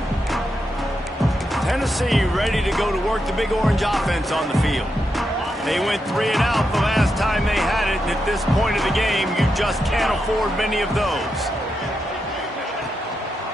Tennessee ready to go to work the Big Orange offense on the field. They went 3 and out the last time they had it, and at this point of the game, you just can't afford many of those.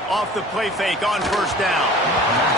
Off the play fake on first down.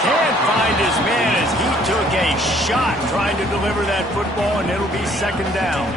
Can't find his man as he took a shot trying to deliver that football, and it'll be second down.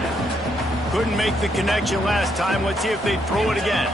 Couldn't make the connection last time. Let's see if they throw it again.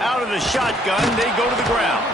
Out of the shotgun, they go to the ground.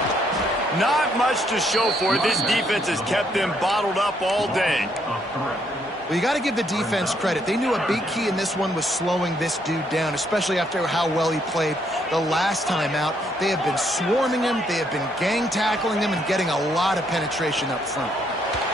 Not much to show for it. This defense has kept them bottled up all day. Well, you got to give the defense credit. They knew a big key in this one was slowing this dude down, especially after how well he played the last time out. They have been swarming him. They have been gang tackling him and getting a lot of penetration up front.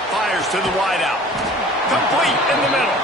Fires to the wideout. Complete in the middle.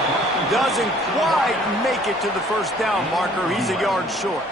Doesn't quite make it to the first down marker. He's a yard short.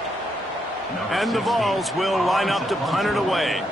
And the Vols will line up to punt it away.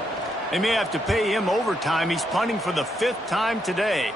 They may have to pay him overtime. He's punting for the 5th time today.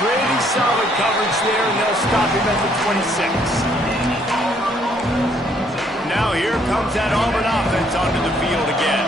Pretty solid coverage there, and they'll stop him at the 26. Now here comes that Auburn offense onto the field again.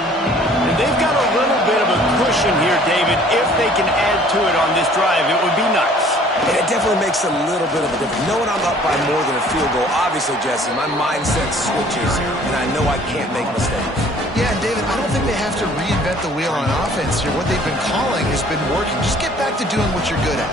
And they've got a little bit of a cushion here, David. If they can add to it on this drive, it would be nice. And it definitely makes a little bit of a difference. Knowing I'm up by more than a field goal, obviously, Jesse, my mindset switches, and I know I can't make mistakes. Yeah, and David, I don't think they have to reinvent the wheel on offense here. What they've been calling has been working. Just get back to doing what you're good at.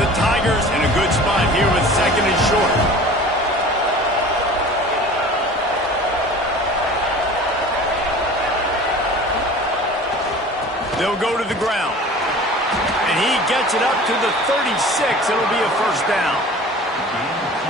The Tigers in a good spot here with second and short. They'll go to the ground. And he gets it up to the 36. It'll be a first down.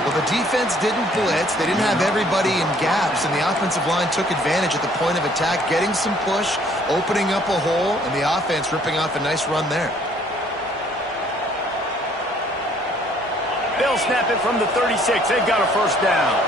Well, the defense didn't blitz. They didn't have everybody in gaps, and the offensive line took advantage at the point of attack, getting some push, opening up a hole, and the offense ripping off a nice run there. They'll snap it from the 36. They've got a first down.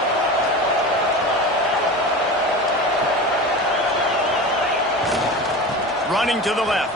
Running to the left.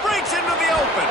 Breaks into the open.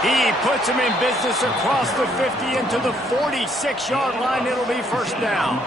He puts him in business across the 50 into the 46-yard line. It'll be first down.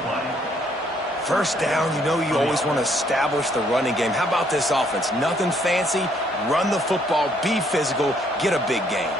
First down, you know you always want to establish the running game. How about this offense? Nothing fancy. Run the football, be physical, get a big gain.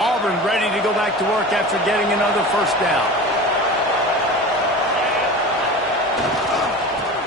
Auburn ready to go back to work after getting another first down.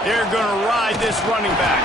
They're going to ride this running back.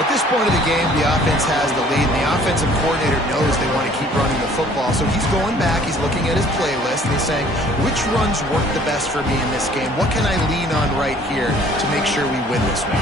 At this point of the game, the offense has the lead, and the offensive coordinator knows they want to keep running the football. So he's going back, he's looking at his playlist, and he's saying, which runs work the best for me in this game? What can I lean on right here to make sure we win this one?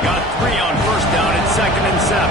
Got 3 on first down and second and 7.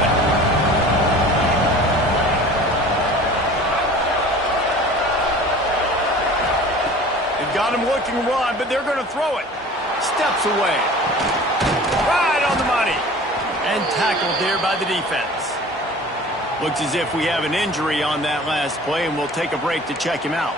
They've got him looking run, but they're going to throw it. Steps away. Right on the money. And tackled there by the defense. Looks as if we have an injury on that last play, and we'll take a break to check him out.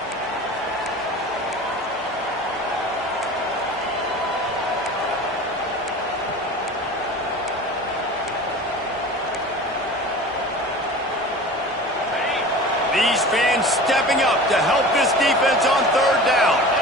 These fans stepping up to help this defense on third down.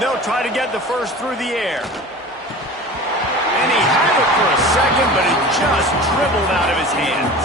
They'll try to get the first through the air. And he had it for a second, but it just dribbled out of his hands.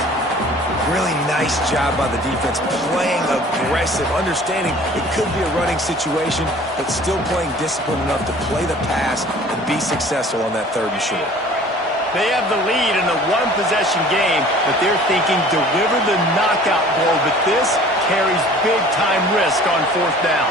Really nice job by the defense, playing aggressive, understanding it could be a running situation, but still playing disciplined enough to play the pass and be successful on that third and short. They have the lead in a one-possession game, but they're thinking deliver the knockout blow, but this carries big-time risk on fourth down.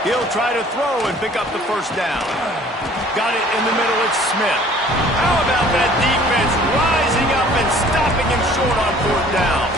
He'll try to throw and pick up the first down. Got it in the middle, it's Smith. How about that defense rising up and stopping him short on fourth down?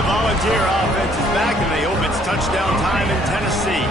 The Volunteer offense is back, and they hope it's touchdown time in Tennessee.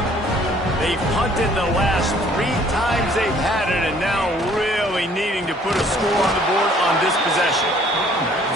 They've punted the last 3 times they've had it, and now really needing to put a score on the board on this possession.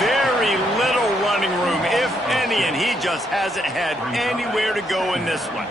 Very little running room, if any, and he just hasn't had anywhere to go in this one.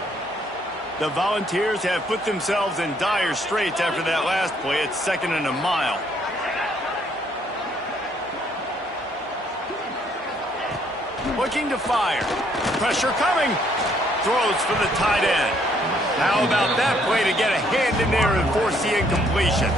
The Volunteers have put themselves in dire straits after that last play. It's 2nd and a mile. Looking to fire. Pressure coming. Throws for the tight end. How about that play to get a hand in there and force the incompletion?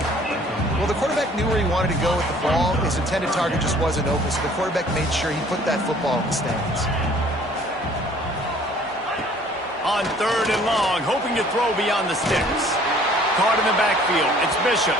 Well, the quarterback knew where he wanted to go with the ball. His intended target just wasn't open, so the quarterback made sure he put that football in the stands. On 3rd and long, hoping to throw beyond the sticks. Caught in the backfield. It's Bishop.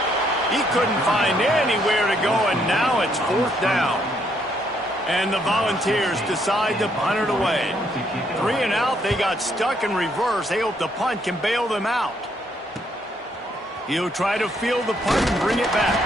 He couldn't find anywhere to go, and now it's 4th down. And the Volunteers decide to punt it away. 3 and out, they got stuck in reverse. They hope the punt can bail them out. He'll try to field the punt and bring it back.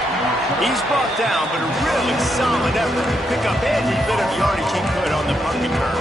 He's brought down, but a really solid effort to pick up any bit of yardage he could on the punt return.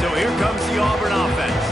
So here comes the Auburn offense.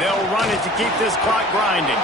They'll run it to keep this clock grinding.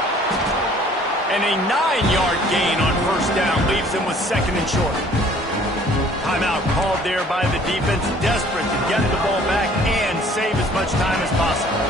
And a 9-yard gain on first down leaves them with 2nd and short. Timeout called there by the defense, desperate to get the ball back and save as much time as possible.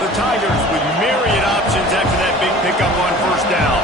The Tigers with myriad options after that big pickup on first down.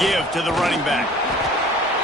Give to the running back.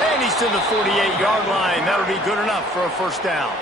And he's to the 48-yard line. That'll be good enough for a first down.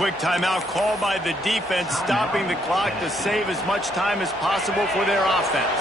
Quick timeout called by the defense, stopping the clock to save as much time as possible for their offense.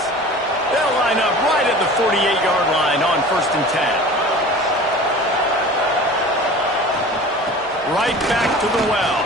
They'll line up right at the 48-yard line on 1st and 10. Right back to the well.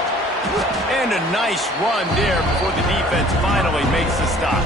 And a nice run there before the defense finally makes the stop.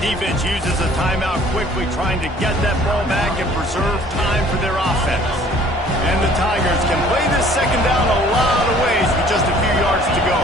Defense uses a timeout quickly, trying to get that ball back and preserve time for their offense. And the Tigers can play this 2nd down a lot of ways with just a few yards to go.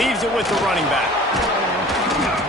Leaves it with the running back.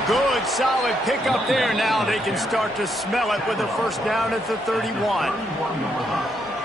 Good, solid pickup there. Now they can start to smell it with a first down at the 31.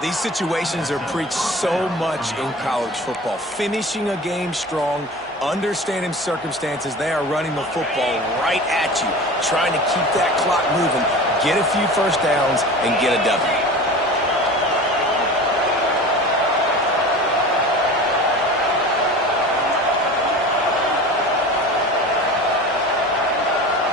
These situations are preached so much in college football. Finishing a game strong, understanding circumstances. They are running the football right at you, trying to keep that clock moving, get a few first downs, and get a W.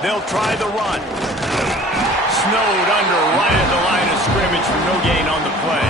They'll try the run. Snowed under right at the line of scrimmage for no gain on the play.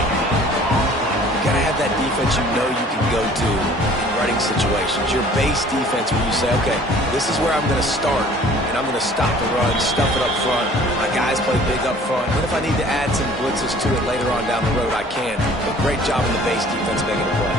You gotta have that defense you know you can go to in running situations. Your base defense where you say, okay, this is where I'm gonna start, and I'm gonna stop the run, stuff it up front. My guys play big up front. And if I need to add some blitzes to it later on down the road, I can. But great job in the base defense making a play.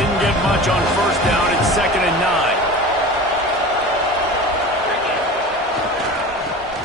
Didn't get much on first down. It's 2nd and 9.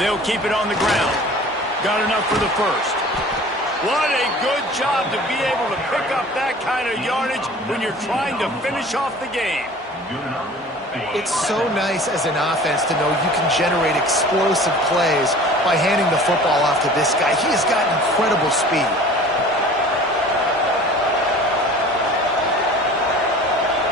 They'll keep it on the ground. Got enough for the first. What a good job to be able to pick up that kind of yardage when you're trying to finish off the game. It's so nice as an offense to know you can generate explosive plays by handing the football off to this guy. He has got incredible speed.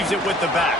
receives it with the back.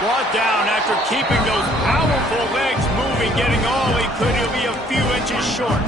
Brought down after keeping those powerful legs moving, getting all he could. He'll be a few inches short.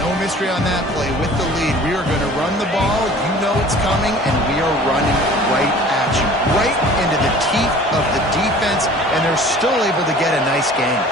No mystery on that play. With the lead, we are going to run the ball. You know it's coming, and we are running right at you. Right into the teeth of the defense, and they're still able to get a nice gain.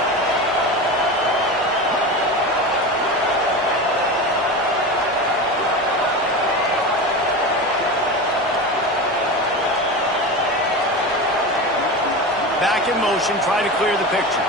Back in motion, try to clear the picture.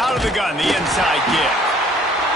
Out of the gun, the inside give.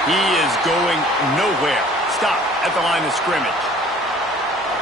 He is going nowhere. Stop at the line of scrimmage.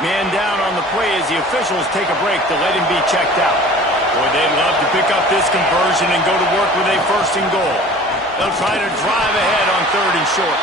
Man down on the play as the officials take a break to let him be checked out. Boy, they'd love to pick up this conversion and go to work with a first and goal. They'll try to drive ahead on 3rd and short.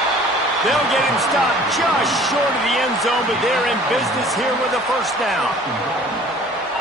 They'll get him stopped just short of the end zone, but they're in business here with a first down.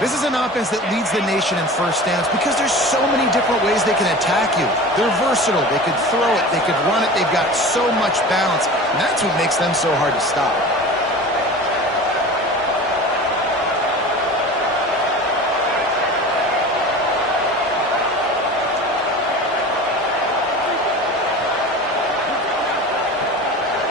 This is an offense that leads the nation in first downs because there's so many different ways they can attack you. They're versatile. They could throw it. They could run it. They've got so much balance, and that's what makes them so hard to stop.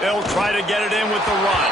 They'll try to get it in with the run.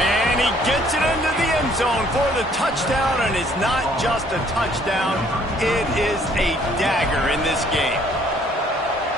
And he gets it into the end zone for the touchdown, and it's not just a touchdown, it is a dagger in this game.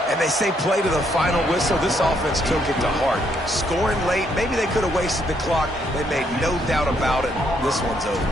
And they say play to the final whistle. This offense took it to heart. Scoring late, maybe they could have wasted the clock. They made no doubt about it. This one's over.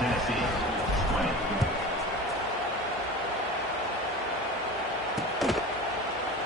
Tennessee, 20.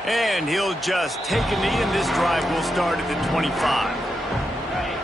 And he'll just take a knee, and this drive will start at the 25.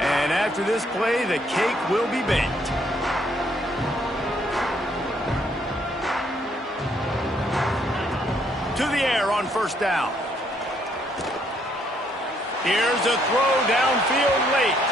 And after this play, the cake will be baked. To the air on first down. Here's a throw downfield late.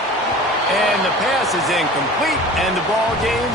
And the pass is incomplete, and the ball game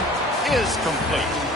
is complete.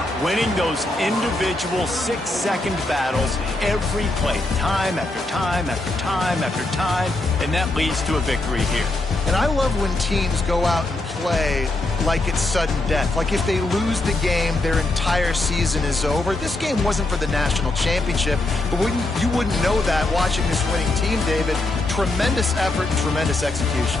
Winning those individual 6-second battles every play, time after time after time after time, and that leads to a victory here. And I love when teams go out and play like it's sudden death. Like if they lose the game, their entire season is over. This game wasn't for the national championship, but you wouldn't know that watching this winning team, David. Tremendous effort and tremendous execution.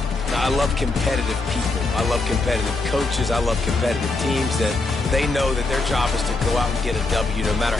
I love competitive people. I love competitive coaches. I love competitive teams that they know that their job is to go out and get a W no matter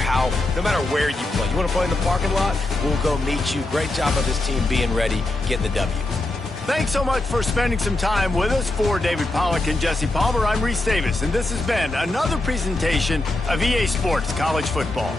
where you play. You want to play in the parking lot? We'll go meet you. Great job of this team being ready, getting the W. Thanks so much for spending some time with us. For David Pollack and Jesse Palmer, I'm Reese Davis, and this has been another presentation of EA Sports College Football.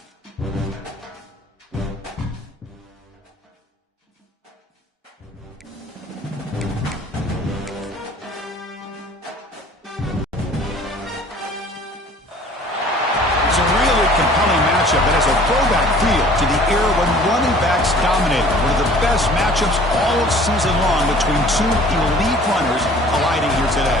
matchup that has a throwback feel to the era when running backs dominated. One of the best matchups all of season long between two elite runners colliding here today.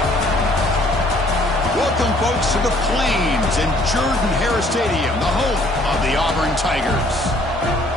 Welcome, folks, to the Plains and Jordan-Hare Stadium, the home of the Auburn Tigers.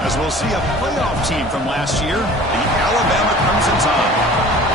As we'll see a playoff team from last year, the Alabama Crimson Tide,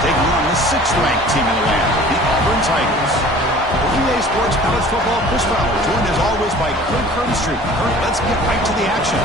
taking on the 6th-ranked team in the land, the Auburn Tigers. For EA Sports College Football, Chris Fowler, joined as always by Kurt Kernstreet. Kurt, let's get right to the action.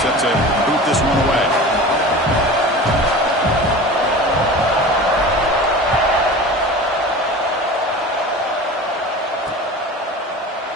Set to boot this one away.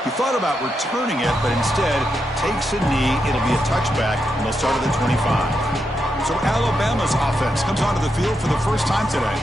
He thought about returning it, but instead takes a knee. It'll be a touchback, and they'll start at the 25. So Alabama's offense comes onto the field for the first time today.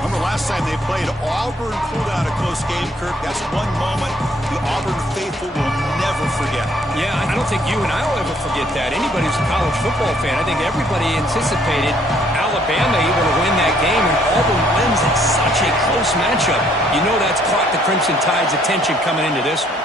Remember last time they played, Auburn pulled out a close game, Kirk. That's one moment the Auburn faithful will never forget. Yeah, I don't think you and I will ever forget that. Anybody who's a college football fan, I think everybody anticipated Alabama able to win that game, and Auburn wins in such a close matchup. You know that's caught the Crimson Tide's attention coming into this one.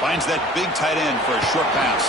Finds that big tight end for a short pass.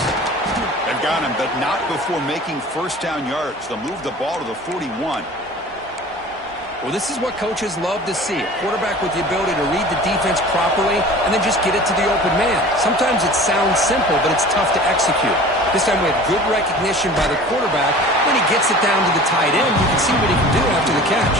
They've got him, but not before making first down yards. They'll move the ball to the 41. Well, this is what coaches love to see. A quarterback with the ability to read the defense properly and then just get it to the open man. Sometimes it sounds simple, but it's tough to execute. This time we have good recognition by the quarterback. When he gets it down to the tight end, you can see what he can do after the catch.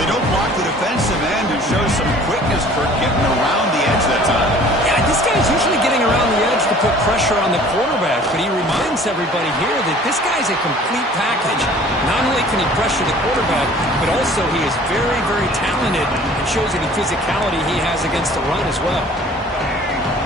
They don't block the defensive end, who shows some quickness for getting around the edge that time. Yeah, this guy's usually getting around the edge to put pressure on the quarterback, but he reminds everybody here that this guy's a complete package. Not only can he pressure the quarterback, but also he is very, very talented and shows you the physicality he has against the run as well.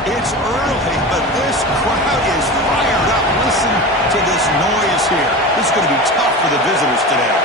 It's early, but this crowd is fired up. Listen to this noise here. This is going to be tough for the visitors today.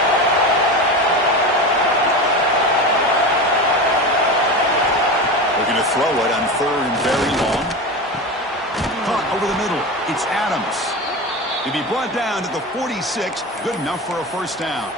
Looking to throw it on 3rd and very long. Caught over the middle. It's Adams. He'll be brought down to the 46. Good enough for a first down.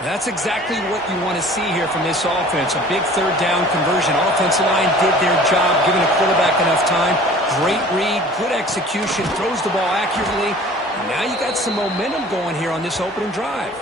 That's exactly what you want to see here from this offense. A big 3rd down conversion. Offensive line did their job, giving the quarterback enough time. Great read, good execution, throws the ball accurately. And now you got some momentum going here on this opening drive.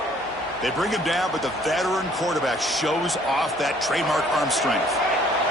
They bring him down, but the veteran quarterback shows off that trademark arm strength.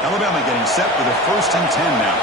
Alabama getting set for the 1st and 10 now.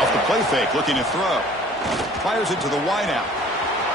Off the play fake, looking to throw. Fires it to the wideout.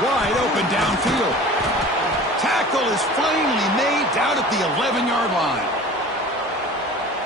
Wide open downfield. Tackle is finally made down at the 11-yard line.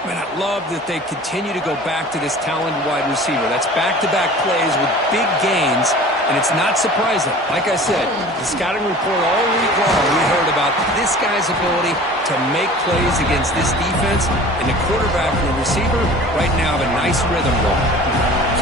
Man, I love that they continue to go back to this talented wide receiver. That's back-to-back plays with big gains, and it's not surprising. Like I said, the scouting report all week long, we heard about this guy's ability to make plays against this defense, and the quarterback and the receiver right now have a nice rhythm going.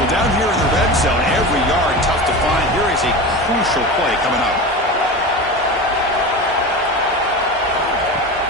So down here in the red zone, every yard tough to find. Here is a crucial play coming up.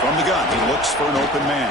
From the gun, he looks for an open man.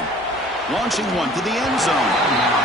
Launching one to the end zone.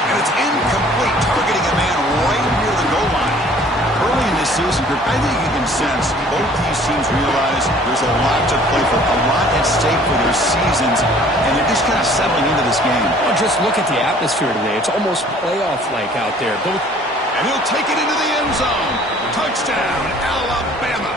And it's incomplete, targeting a man right near the goal line. Early in this season, I think you can sense both these teams realize there's a lot to play for, a lot at stake for their seasons, and they're just kind of settling into this game. Well, just look at the atmosphere today. It's almost playoff-like out there. And he'll take it into the end zone. Touchdown, Alabama.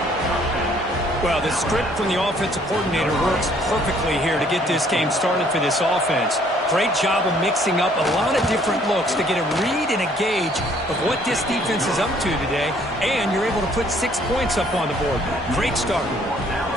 Well, the script from the offensive coordinator works perfectly here to get this game started for this offense. Great job of mixing up a lot of different looks to get a read and a gauge of what this defense is up to today, and you're able to put 6 points up on the board. Great start.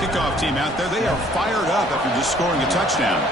Kickoff team out there, they are fired up after just scoring a touchdown.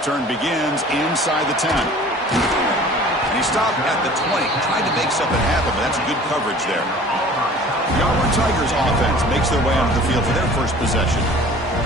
Return begins inside the 10. And he stopped at the 20, tried to make something happen, but that's good coverage there. The Auburn Tigers offense makes their way onto the field for their first possession.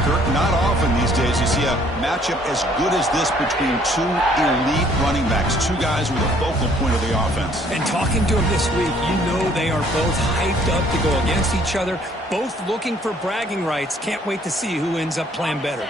Kirk, not often these days you see a matchup as good as this between two elite running backs, two guys who are the focal point of the offense. And talking to them this week, you know they are both hyped up to go against each other, both looking for bragging rights. Can't wait to see who ends up playing better.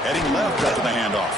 Heading left after the handoff.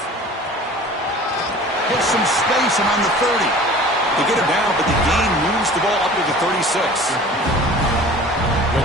Hits some space and on the 30. They get him down, but the gain moves the ball up to the 36. A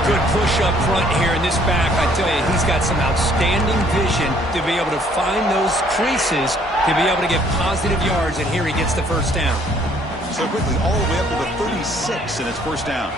good push up front here in this back. I tell you, he's got some outstanding vision to be able to find those creases, to be able to get positive yards, and here he gets the first down. So quickly, all the way up to the 36, and it's first down.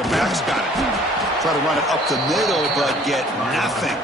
The back's got it. Try to run it up the middle, but get nothing.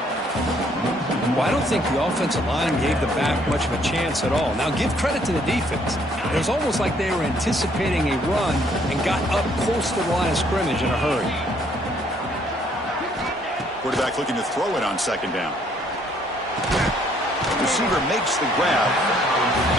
Well, I don't think the offensive line gave the back much of a chance at all. Now, give credit to the defense. It was almost like they were anticipating a run and got up close to the line of scrimmage in a hurry. Quarterback looking to throw it on second down. Receiver makes the grab.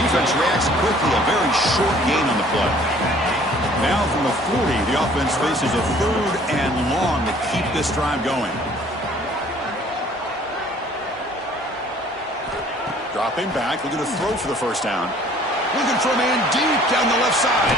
Defense reacts quickly. A very short gain on the play. Now from the 40, the offense faces a 3rd and long to keep this drive going. Dropping back, looking to throw for the first down. Looking for a man deep down the left side.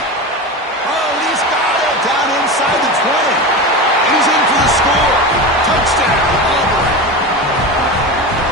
Oh, he's got it down inside the 20. And he's in for the score. Touchdown, Auburn.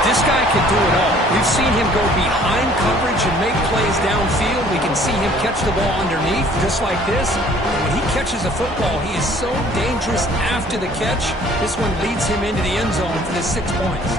This guy can do it all. We've seen him go behind coverage and make plays downfield. We can see him catch the ball underneath, just like this. When he catches a football, he is so dangerous after the catch. This one leads him into the end zone for the 6 points.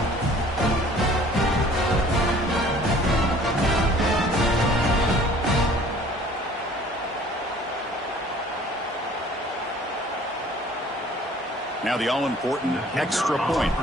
Now the all-important extra point.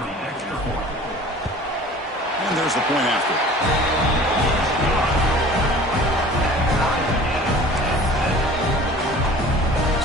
And there's the point after.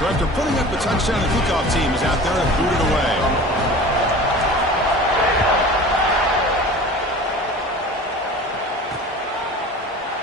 So after putting up the touchdown, the kickoff team is out there to boot it away.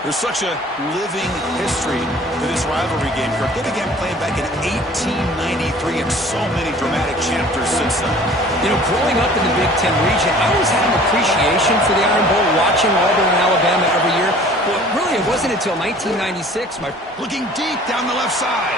There's such a living history to this rivalry game. It began playing back in 1893 and so many dramatic chapters since then. You know, growing up in the Big Ten region, I always had an appreciation for the Iron Bowl, watching Auburn and Alabama every year. But really, it wasn't until 1996. Looking deep down the left side.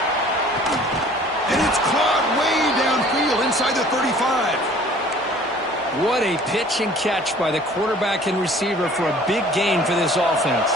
And it's caught way downfield inside the 35. What a pitch and catch by the quarterback and receiver for a big gain for this offense.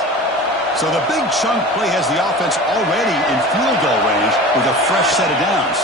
So the big chunk play has the offense already in field goal range with a fresh set of downs.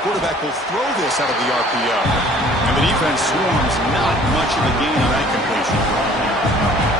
Quarterback will throw this out of the RPO. And the defense swarms not much of a gain on that completion.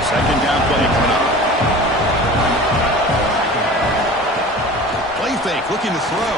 Second down play coming up. Play fake, looking to throw.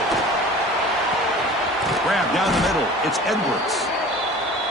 Grab down the middle. It's Edwards.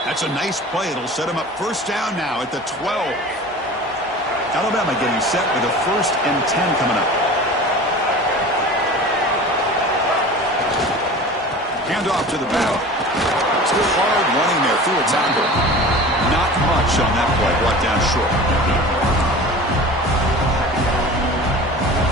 That's a nice play. It'll set him up first down now at the 12. Alabama getting set with a 1st and 10 coming up. Handoff to the back. Still hard running there through a tackle. Not much on that play, brought down short.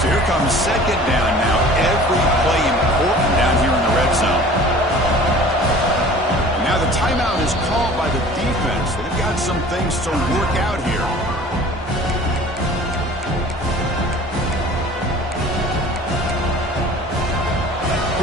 So here comes second down now. Every play important down here in the red zone. And now the timeout is called by the defense. They've got some things to work out here.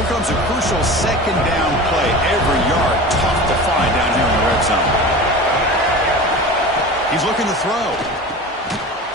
Comes a crucial second down play. Every yard tough to find down here in the red zone. He's looking to throw.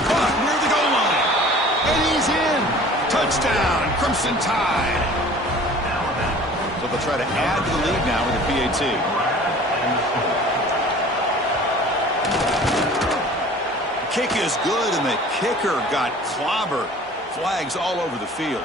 Caught near the goal line. And he's in. Touchdown, Crimson Tide. So they'll try to add to the lead now with a PAT. Kick is good, and the kicker got clobbered. Flags all over the field.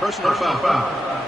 Personal foul.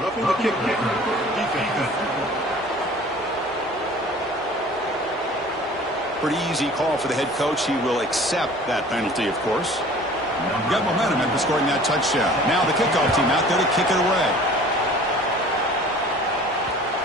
Roughing the kicker. Defense. Pretty easy call for the head coach. He will accept that penalty, of course. Got momentum after scoring that touchdown. Now the kickoff team out there to kick it away.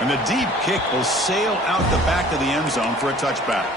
And the deep kick will sail out the back of the end zone for a touchback.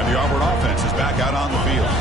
And the Auburn offense is back out on the field.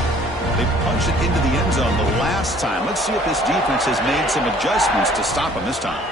They punched it into the end zone the last time. Let's see if this defense has made some adjustments to stop them this time.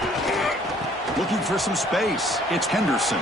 Looking for some space. It's Henderson.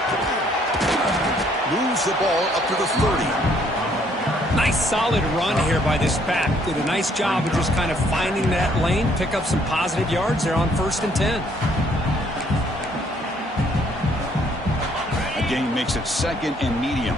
Moves the ball up to the 30. Nice solid run here by this back. Did a nice job of just kind of finding that lane, pick up some positive yards there on 1st and 10. The game makes it 2nd and medium.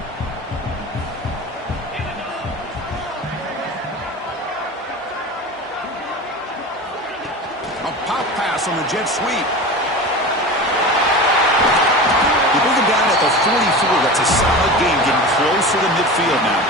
Pop pass on the jet sweep. You bring him down at the 44. That's a solid game, getting closer to midfield now.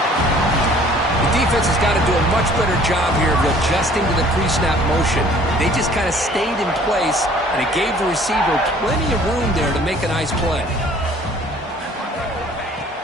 The defense has got to do a much better job here of adjusting to the pre-snap motion. They just kind of stayed in place, and it gave the receiver plenty of room there to make a nice play.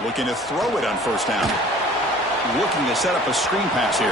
Looking to throw it on 1st down. Looking to set up a screen pass here.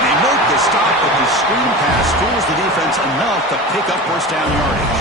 They make the stop, but the screen pass fools the defense enough to pick up 1st down yardage.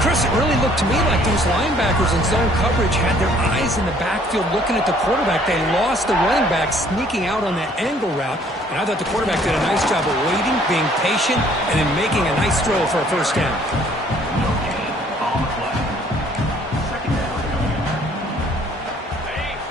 Chris, it really looked to me like those linebackers in zone coverage had their eyes in the backfield looking at the quarterback. They lost the running back sneaking out on that angle route, and I thought the quarterback did a nice job of waiting, being patient, and then making a nice throw for a 1st down.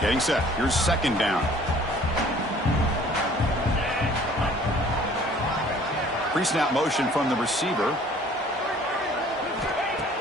Getting set. Here's 2nd down. Pre-snap motion from the receiver.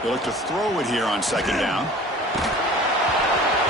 They look to throw it here on 2nd down.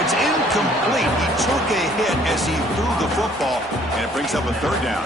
It's incomplete. He took a hit as he threw the football, and it brings up a 3rd down.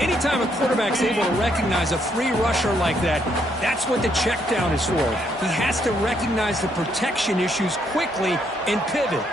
Anytime a quarterback's able to recognize a free rusher like that, that's what the check down is for. He has to recognize the protection issues quickly and pivot.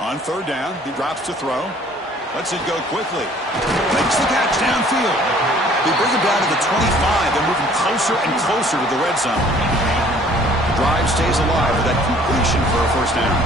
On 3rd down, he drops to throw. Lets it go quickly. Makes the catch downfield. They bring him down to the 25 and move him closer and closer to the red zone. Drive stays alive with that completion for a 1st down.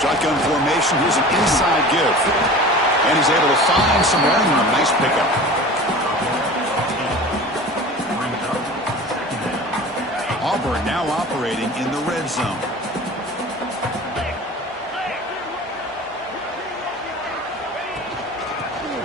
Shotgun formation. Here's an inside give. And he's able to find some running room. Nice pickup. Auburn now operating in the red zone.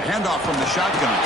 Handoff from the shotgun.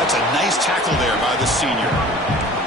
That's a nice tackle there by the senior.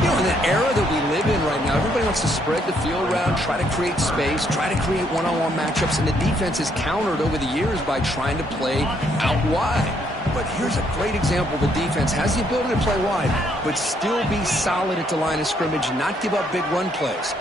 You know, in the era that we live in right now, everybody wants to spread the field around, try to create space, try to create one-on-one matchups, and the defense is countered over the years by trying to play out wide. But here's a great example. The defense has the ability to play wide, but still be solid at the line of scrimmage and not give up big run plays.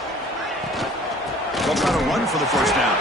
They'll try to run for the first down.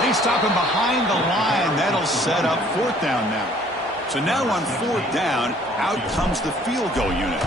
They stop him behind the line. That'll set up fourth down now. So now on fourth down, out comes the field goal unit.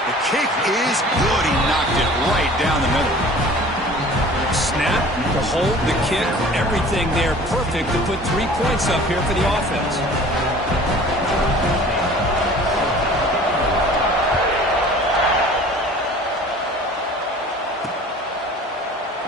The kick is good. He knocked it right down the middle. Snap, the hold, the kick, everything there perfect to put 3 points up here for the offense.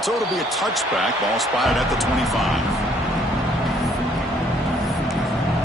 So it'll be a touchback. Ball spotted at the 25.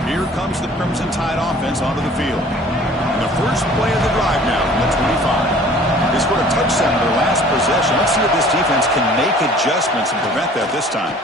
Here comes the Crimson Tide offense onto the field. And the first play of the drive now from the 25. They scored a touchdown in their last possession. Let's see if this defense can make adjustments and prevent that this time.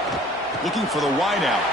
Looking for the wideout.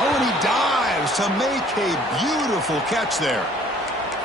Oh, and he dives to make a beautiful catch there.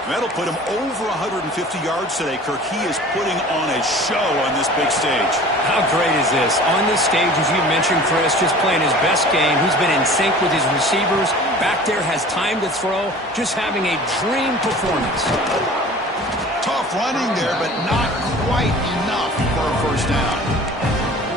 That'll put him over 150 yards today, Kirk. He is putting on a show on this big stage. How great is this? On this stage, as you mentioned, Chris, just playing his best game. He's been in sync with his receivers. Back there, has time to throw. Just having a dream performance. Tough running there, but not quite enough for a first down.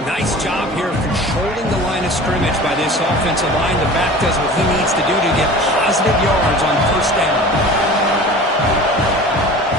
Nice job here of controlling the line of scrimmage by this offensive line. The back does what he needs to do to get positive yards on first down.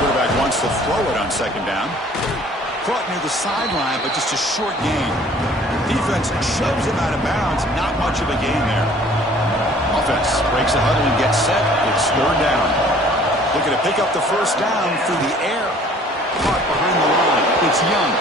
Quarterback wants to throw it on second down. Caught near the sideline, but just a short gain. Defense shoves him out of bounds. Not much of a gain there. Offense breaks the huddle and gets set. It's third down. Looking to pick up the first down through the air. Caught behind the line. It's Young.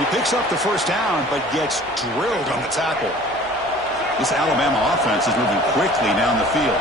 He picks up the first down, but gets drilled on the tackle. This Alabama offense is moving quickly down the field.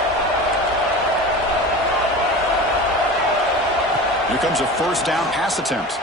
Here comes a first down pass attempt.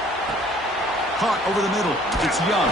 Caught over the middle. It's Young.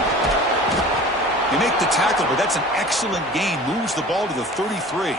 They make the tackle, but that's an excellent gain. Moves the ball to the 33.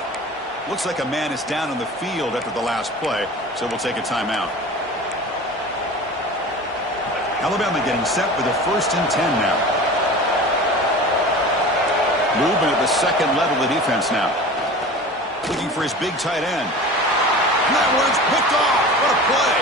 Looks like a man is down on the field after the last play, so we'll take a timeout. Alabama getting set for the 1st and 10 now. Movement at the second level of the defense now. Looking for his big tight end. And that one's picked off. What a play.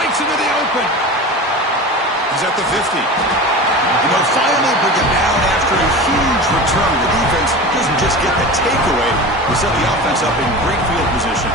Breaks into the open. He's at the 50. And they'll finally bring it down after a huge return. The defense doesn't just get the takeaway. They set the offense up in great field position.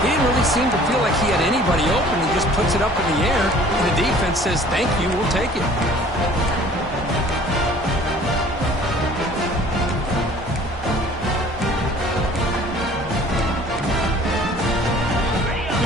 He didn't really seem to feel like he had anybody open. He just puts it up in the air, and the defense says, thank you, we'll take it.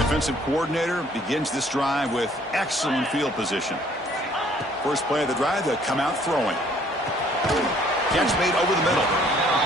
Defensive coordinator begins this drive with excellent field position. First play of the drive, they'll come out throwing. Catch made over the middle.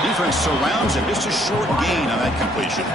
Defense surrounds him. Just a short gain on that completion.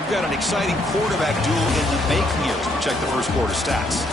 We've got an exciting quarterback duel in the making here as we check the first quarter stats.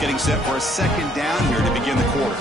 Getting set for a second down here to begin the quarter.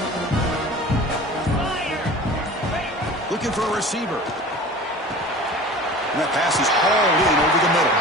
Looking for a receiver. And that pass is hauled in over the middle.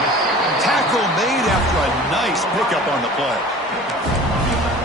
Tackle made after a nice pickup on the play.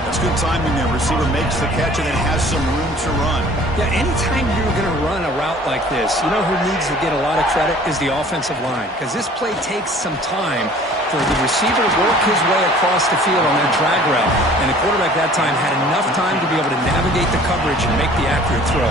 That's good timing there. Receiver makes the catch and then has some room to run. Yeah, anytime you're going to run a route like this, you know who needs to get a lot of credit is the offensive line, because this play takes some time for the receiver to work his way across the field on that drag route. And the quarterback that time had enough time to be able to navigate the coverage and make the accurate throw.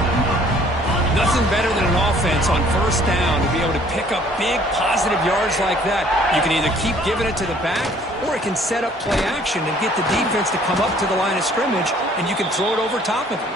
Nothing better than an offense on first down to be able to pick up big positive yards like that. You can either keep giving it to the back, or it can set up play action and get the defense to come up to the line of scrimmage, and you can throw it over top of them.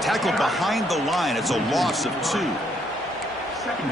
Tackled behind the line. It's a loss of 2.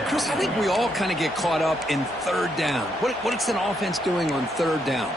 Chris, I think we all kind of get caught up in third down. What's an offense doing on third down?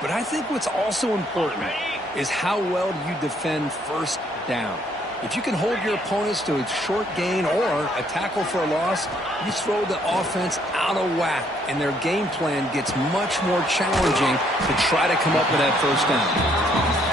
But I think what's also important is how well do you defend first down. If you can hold your opponents to a short gain or a tackle for a loss, you throw the offense out of whack, and their game plan gets much more challenging to try to come up with that first down.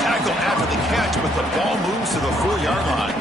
Tackle after the catch, but the ball moves to the 4-yard line.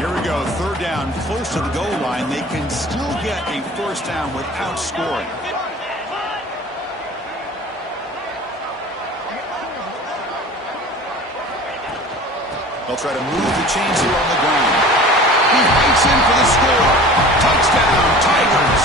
Here we go, third down, close to the goal line. They can still get a first down without scoring. They'll try to move the chains here on the ground. He fights in for the score. Touchdown, Tigers.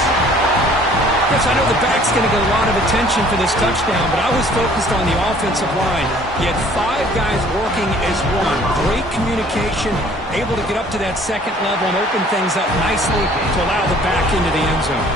Chris, I know the back's going to get a lot of attention for this touchdown, but I was focused on the offensive line. He had 5 guys working as one. Great communication, able to get up to that second level and open things up nicely to allow the back into the end zone.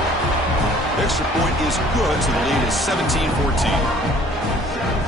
Extra point is good, so the lead is 17-14.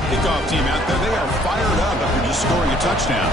Kickoff team out there, they are fired up after just scoring a touchdown.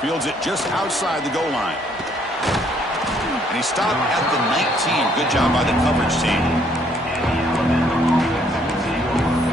Fields it just outside the goal line. And he stopped at the 19. Good job by the coverage team.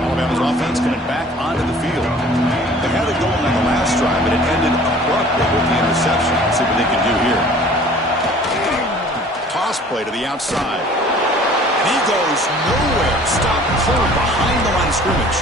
Alabama's offense coming back onto the field. They had it going on the last drive, but it ended abruptly with the interception. Let's see what they can do here. Toss play to the outside. And he goes nowhere. Stopped cold behind the line of scrimmage.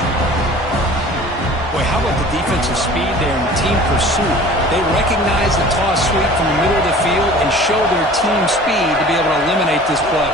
Boy, how about the defensive speed there and team pursuit? They recognize the toss sweep from the middle of the field and show their team speed to be able to eliminate this play.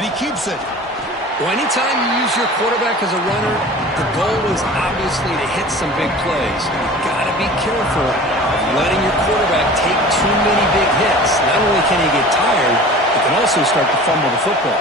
And he keeps it. Well, anytime you use your quarterback as a runner, the goal is obviously to hit some big plays. You've got to be careful of letting your quarterback take too many big hits. Not only can he get tired, he can also start to fumble the football.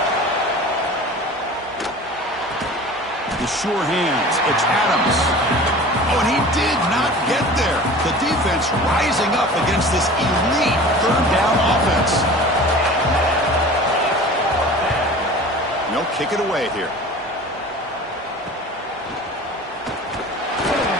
The sure hands. It's Adams. Oh, and he did not get there. The defense rising up against this elite third down offense. They'll kick it away here.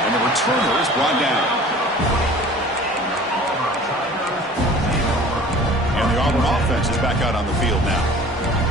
And the returner is brought down. And the Auburn offense is back out on the field now.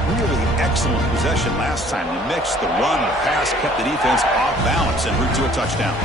Really excellent possession last time. They mixed the run and the pass, kept the defense off balance and route to a touchdown.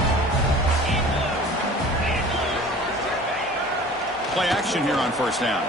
Play action here on first down.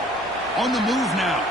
On the move now.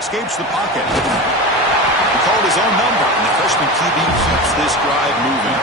Escapes the pocket. He called his own number, and the freshman QB keeps this drive moving.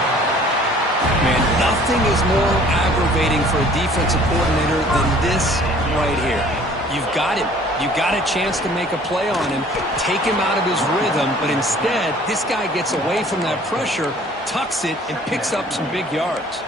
Man, nothing is more aggravating for a defensive coordinator than this right here. You've got him. You got a chance to make a play on him, take him out of his rhythm, but instead, this guy gets away from that pressure, tucks it, and picks up some big yards.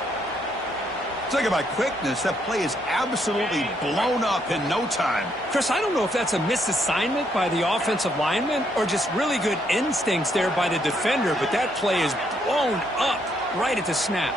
Talk about quickness. That play is absolutely blown up in no time. Chris, I don't know if that's a misassignment by the offensive lineman or just really good instincts there by the defender, but that play is blown up right at the snap.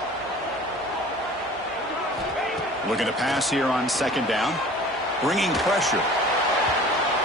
Looking to pass here on second down, bringing pressure.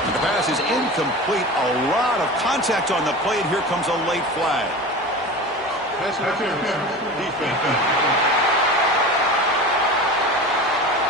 The pass is incomplete. A lot of contact on the play, and here comes a late flag.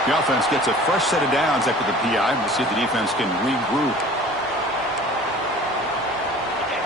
The offense gets a fresh set of downs after the PI. We'll see if the defense can regroup.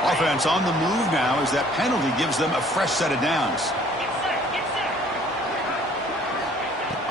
Offense on the move now as that penalty gives them a fresh set of downs.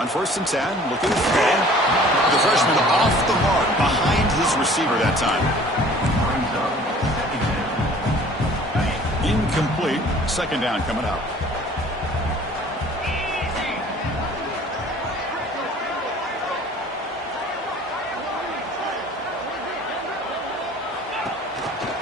On first and 10, looking to throw. The freshman off the mark behind his receiver that time. Incomplete. Second down coming up.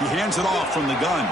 He hands it off from the gun.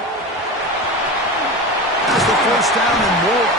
That's the first down and more.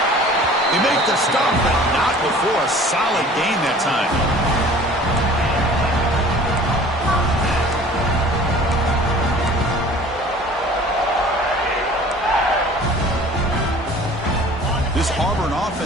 They make the stop, but not before a solid gain that time.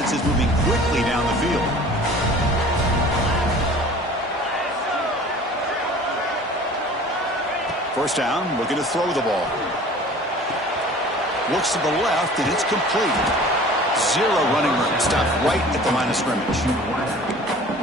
defense is moving quickly down the field. First down, looking to throw the ball. Looks to the left, and it's complete. Zero running room. Stopped right at the line of scrimmage.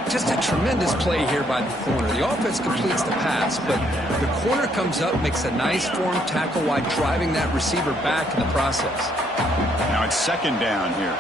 Just a tremendous play here by the corner. The offense completes the pass, but the corner comes up, makes a nice form tackle while driving that receiver back in the process. Now it's second down here.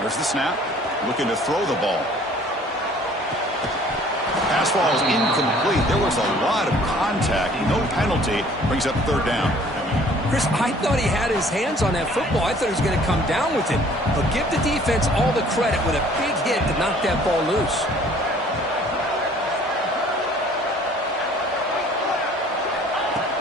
There's the snap. Looking to throw the ball. Pass ball is incomplete. There was a lot of contact. No penalty. Brings up third down. Chris, I thought he had his hands on that football. I thought he was going to come down with it. But give the defense all the credit with a big hit to knock that ball loose.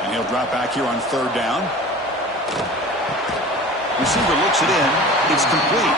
And he'll drop back here on third down. Receiver looks it in. It's complete.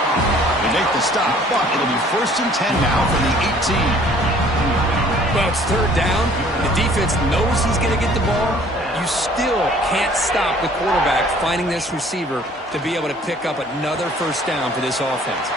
They make the stop, but it'll be 1st and 10 now from the 18. Well, it's third down. The defense knows he's going to get the ball. You still can't stop the quarterback finding this receiver to be able to pick up another first down for this offense.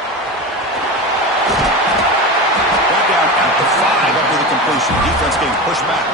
Got down at the 5 after the completion. Defense getting pushed back.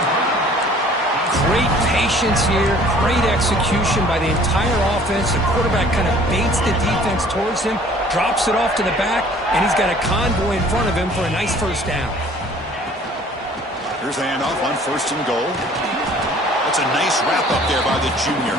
Great patience here. Great execution by the entire offense. The quarterback kind of baits the defense towards him, drops it off to the back, and he's got a convoy in front of him for a nice first down. Here's the handoff on 1st and goal. That's a nice wrap up there by the junior.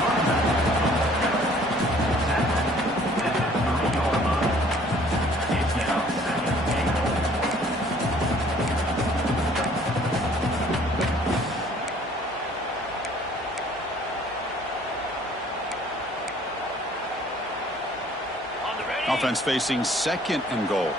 Offense facing 2nd and goal.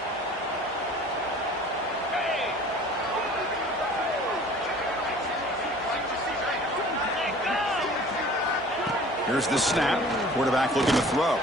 Here's the snap. Quarterback looking to throw. All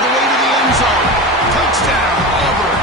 the way to the end zone. Touchdown, Auburn.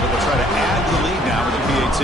They'll try to add to the lead now with a PAT.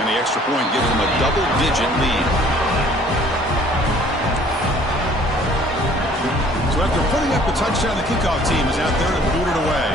And the extra point gives them a double-digit lead. So after putting up the touchdown, the kickoff team is out there to boot it away.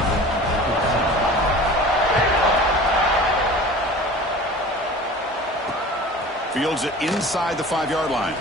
Fields it inside the 5-yard line.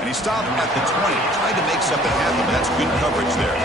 And he stopped at the 20. Tried to make something happen, but that's good coverage there.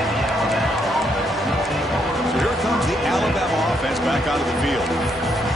So here comes the Alabama offense back onto the field.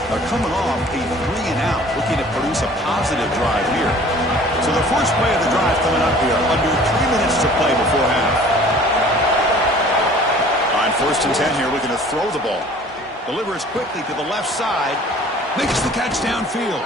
They're coming off a 3-and-out, looking to produce a positive drive here. So the first play of the drive coming up here, under 3 minutes to play before half. On 1st and 10 here, looking to throw the ball. Delivers quickly to the left side. Makes the catch downfield.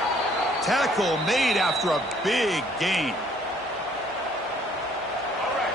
Tackle made after a big gain.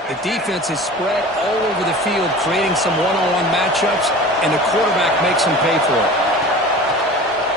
The defense is spread all over the field, creating some one-on-one matchups, and the quarterback makes them pay for it.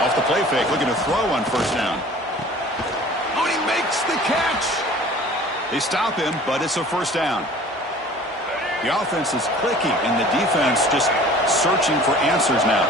Off the play fake, looking to throw on 1st down. Oh, he makes the catch. They stop him, but it's a 1st down. The offense is clicking, and the defense just searching for answers now.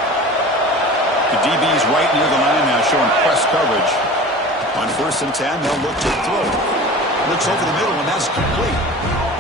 The DB's right near the line now, showing press coverage. On 1st and 10, they'll look to throw. Looks over the middle, and that's complete.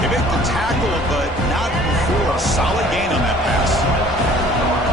They make the tackle, but not before a solid gain on that pass.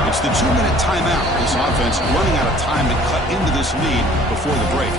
It's the 2-minute timeout. This offense running out of time to cut into this lead before the break.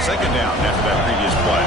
2nd down after that previous play.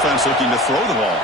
Offense looking to throw the ball.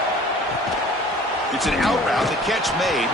It's an out route. The catch made.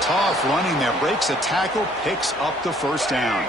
Tough running there. Breaks a tackle. Picks up the 1st down.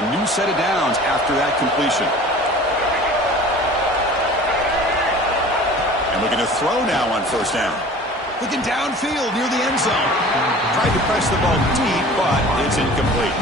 A new set of downs after that completion. And looking to throw now on 1st down. Looking downfield near the end zone. Tried to press the ball deep, but it's incomplete.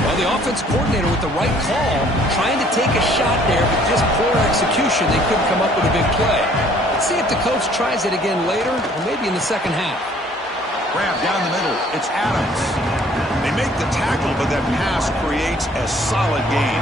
Well, the offense coordinator with the right call, trying to take a shot there, but just poor execution. They couldn't come up with a big play. Let's see if the coach tries it again later, or maybe in the second half. Grab down the middle. It's Adams. They make the tackle, but that pass creates a solid gain.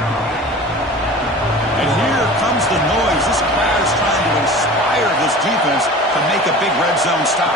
And here comes the noise. This crowd is trying to inspire this defense to make a big red zone stop.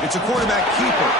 It's a quarterback keeper.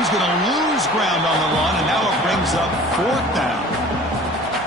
He's going to lose ground on the run, and now it brings up 4th down.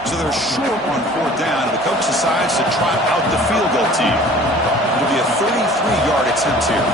So they're short on 4th down, and the coach decides to trot out the field goal team. It'll be a 33-yard attempt here.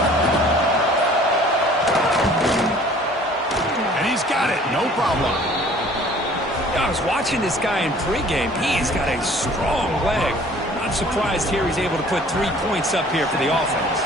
And he's got it, no problem. I was watching this guy in pregame. He's got a strong leg. Not surprised here he's able to put 3 points up here for the offense.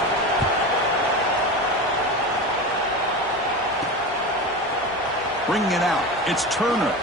Bringing it out, it's Turner.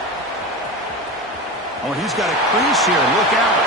Oh, he's got a crease here. Look out.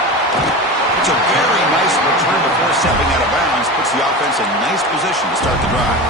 It's a very nice return before stepping out of bounds. Puts the offense in nice position to start the drive.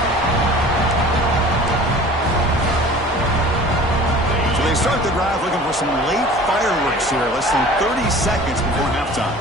So they start the drive looking for some late fireworks here. Less than 30 seconds before halftime.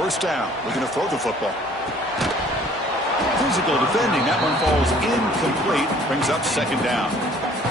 1st down. Looking to throw the football. Physical defending. That one falls incomplete. Brings up 2nd down.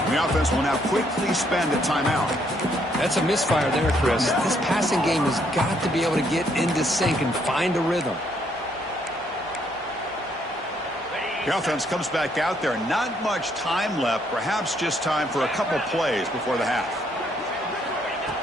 The offense will now quickly spend a timeout. That's a misfire there, Chris. This passing game has got to be able to get into sync and find a rhythm. The offense comes back out there. Not much time left. Perhaps just time for a couple plays before the half.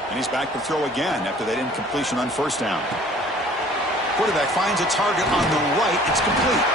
And he's back to throw again after that incompletion on 1st down. Quarterback finds a target on the right. It's complete.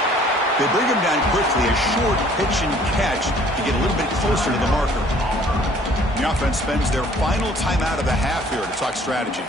They bring him down quickly, a short pitch and catch to get a little bit closer to the marker. The offense spends their final timeout of the half here to talk strategy.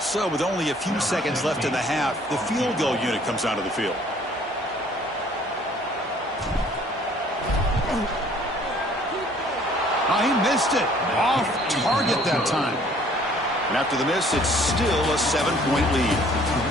So with only a few seconds left in the half, the field goal unit comes onto the field. Oh, he missed it. Off target that time. And after the miss, it's still a 7-point lead.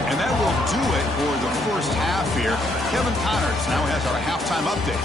And that will do it for the first half here. Kevin Connors now has our halftime update.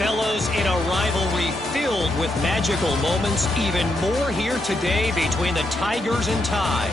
Fellas, in a rivalry filled with magical moments, even more here today between the Tigers and Tide.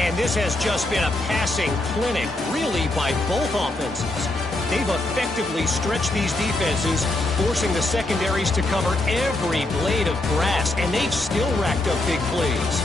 And this has just been a passing clinic, really, by both offenses. They've effectively stretched these defenses, forcing the secondaries to cover every blade of grass, and they've still racked up big plays.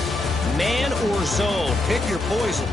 Man or zone, pick your poison,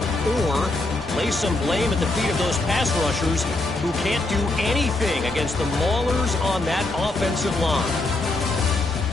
or place some blame at the feet of those pass rushers who can't do anything against the maulers on that offensive line.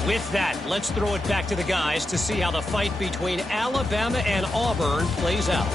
With that, let's throw it back to the guys to see how the fight between Alabama and Auburn plays out.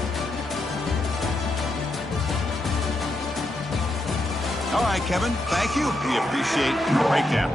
All right, Kevin, thank you. We appreciate the breakdown.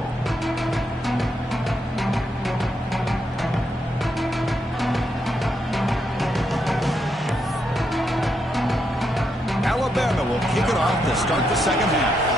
Alabama will kick it off to start the second half.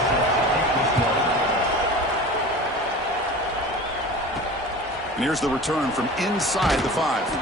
And here's the return from inside the 5.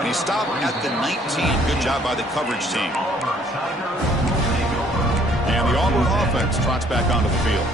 And he stopped at the 19. Good job by the coverage team. And the Auburn offense trots back onto the field.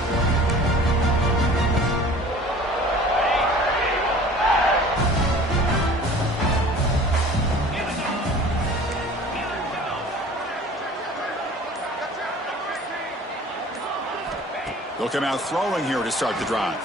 They'll come out throwing here to start the drive.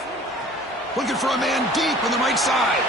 Looking for a man deep on the right side.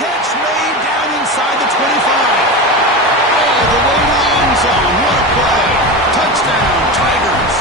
Catch made down inside the 25. All the way to the end zone. What a play. Touchdown, Tigers.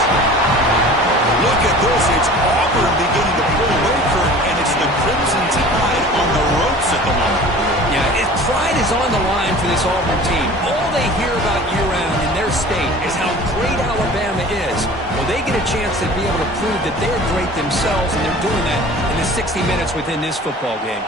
Look at this. It's Auburn beginning to pull away from it, and it's the Crimson Tide on the ropes at the moment. Yeah, pride is on the line for this Auburn team. All they hear about year-round in their state is how great Alabama is. Well, they get a chance to be able to prove that they're great themselves, and they're doing that in the 60 minutes within this football game.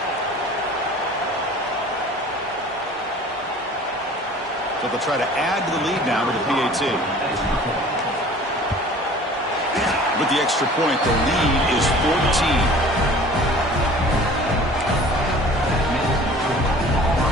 So they'll try to add to the lead now with the PAT. With the extra point, the lead is 14.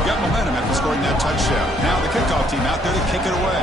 Got momentum after scoring that touchdown. Now the kickoff team out there to kick it away.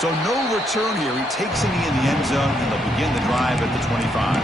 So no return here. He takes it in the end zone, and they'll begin the drive at the 25.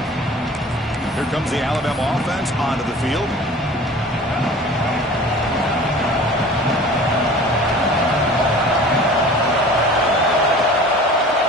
Here comes the Alabama offense onto the field.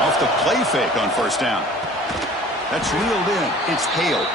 Off the play fake on first down. That's reeled in. It's Hale.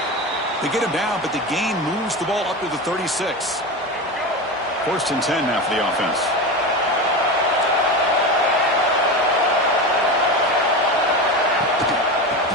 They get him down, but the gain moves the ball up to the 36. First and 10 now for the offense.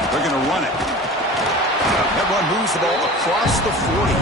They're going to run it. That run moves the ball across the 40.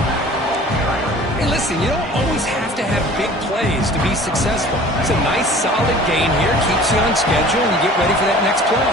Hey, listen, you don't always have to have big plays to be successful. It's a nice, solid gain here. Keeps you on schedule, and you get ready for that next play.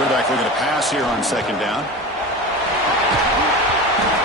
Quarterback looking to pass here on second down.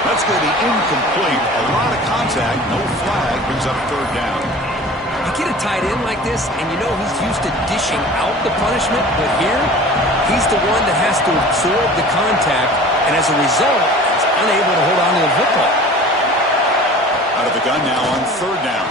That's going to be incomplete. A lot of contact. No flag. Brings up third down. You get a tight end like this, and you know he's used to dishing out the punishment, but here, he's the one that has to absorb the contact, and as a result, he's unable to hold on to the football. Out of the gun now on third down.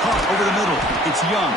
Caught over the middle. It's Young.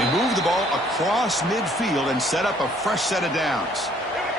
They move the ball across midfield and set up a fresh set of downs.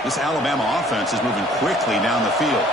This Alabama offense is moving quickly down the field.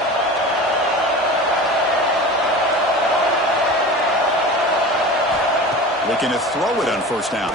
Looking to throw it on first down.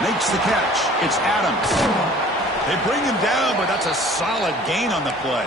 Makes the catch. It's Adams. They bring him down, but that's a solid gain on the play.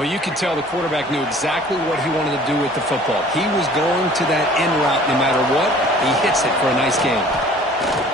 Well, you can tell the quarterback knew exactly what he wanted to do with the football. He was going to that in route no matter what. He hits it for a nice gain.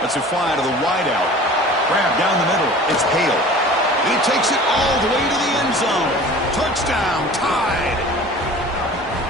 Let's it fly to the wideout. Grab down the middle. It's Hale. He takes it all the way to the end zone. Touchdown, tied.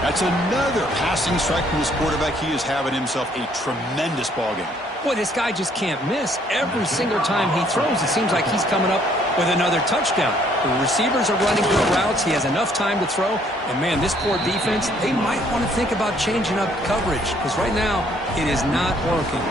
That's another passing strike from this quarterback. He is having himself a tremendous ball game. Boy, this guy just can't miss. Every single time he throws, it seems like he's coming up with another touchdown. The receivers are running good routes. He has enough time to throw. And, man, this poor defense, they might want to think about changing up coverage because right now it is not working.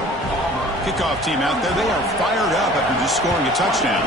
Kickoff team out there. They are fired up after just scoring a touchdown.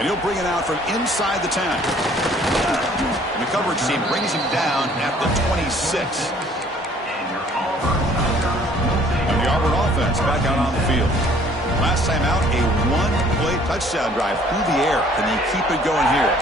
And he'll bring it out from inside the 10. And the coverage team brings him down at the 26. And the Auburn offense back out on the field. Last time out, a one-play touchdown drive through the air. Can they keep it going here?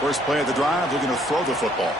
First play of the drive, looking to throw the football.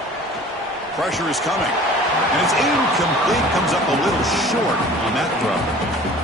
Pressure is coming. And it's incomplete, comes up a little short on that throw.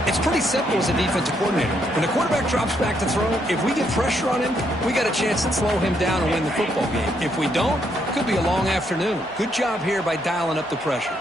It's pretty simple as a defensive coordinator. When the quarterback drops back to throw, if we get pressure on him, we got a chance to slow him down and win the football game. If we don't, it could be a long afternoon. Good job here by dialing up the pressure.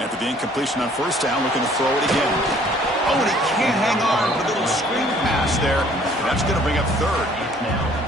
After the incompletion on first down, looking to throw it again. Oh, and he can't hang on for the little screen pass there. And that's going to bring up third.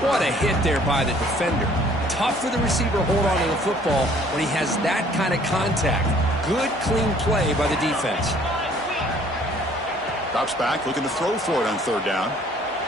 What a hit there by the defender. Tough for the receiver to hold on to the football when he has that kind of contact. Good, clean play by the defense. Drops back, looking to throw for it on third down.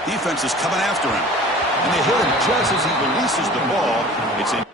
Defense is coming after him. And they hit him just as he releases the ball. It's in.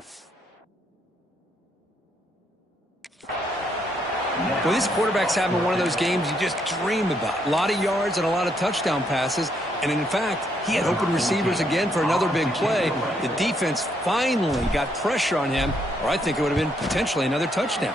Well, this quarterback's having one of those games you just dream about. A lot of yards and a lot of touchdown passes. And in fact, he had open receivers again for another big play. The defense finally got pressure on him, or I think it would have been potentially another touchdown.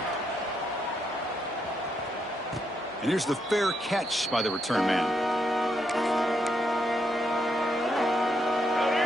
And here's the fair catch by the return man.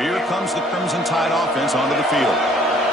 Here comes the Crimson Tide offense onto the field.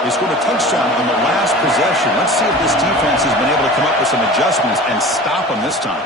They scored a touchdown on the last possession. Let's see if this defense has been able to come up with some adjustments and stop them this time.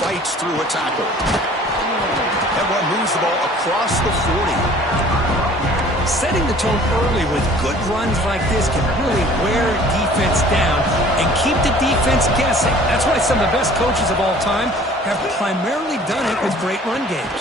Fights through a tackle. That one moves the ball across the 40. Setting the tone early with good runs like this can really wear defense down and keep the defense guessing. That's why some of the best coaches of all time have primarily done it with great run games.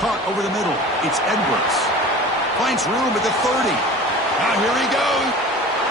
Caught over the middle. It's Edwards. Finds room at the 30. Now here he goes.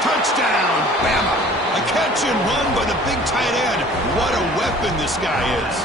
Touchdown, Bama. A catch and run by the big tight end. What a weapon this guy is.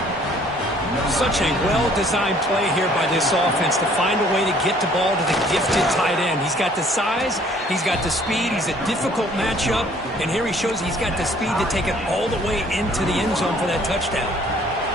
Such a well-designed play here by this offense to find a way to get the ball to the gifted tight end. He's got the size, he's got the speed, he's a difficult matchup, and here he shows he's got the speed to take it all the way into the end zone for that touchdown.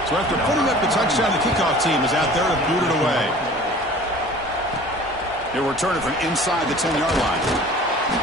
So after putting up the touchdown, the kickoff team is out there to boot it away. He'll return it from inside the 10-yard line.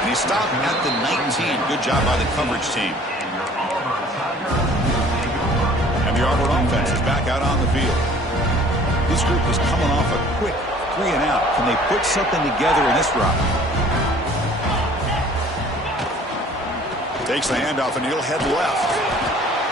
And he stopped at the 19. Good job by the coverage team. And the Auburn offense is back out on the field. This group is coming off a quick 3-and-out. Can they put something together in this drive? Takes the handoff, and he'll head left.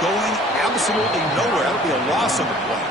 Going absolutely nowhere. That'll be a loss of the play.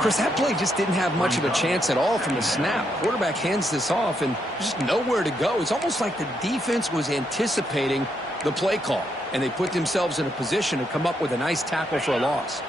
Chris, that play just didn't have much of a chance at all from the snap. Quarterback hands this off, and just nowhere to go. It's almost like the defense was anticipating the play call, and they put themselves in a position to come up with a nice tackle for a loss.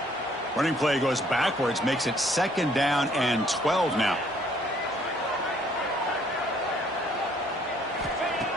Running play goes backwards, makes it 2nd down and 12 now.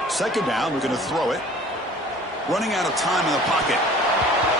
2nd down, we're going to throw it. Running out of time in the pocket.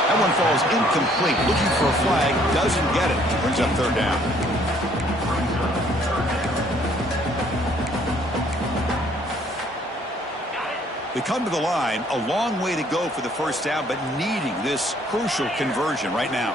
That one falls incomplete. Looking for a flag, doesn't get it. Brings up 3rd down. They come to the line, a long way to go for the 1st down, but needing this crucial conversion right now.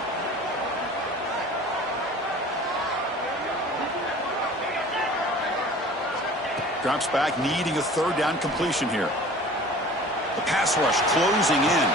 Drops back, needing a 3rd down completion here. The pass rush closing in.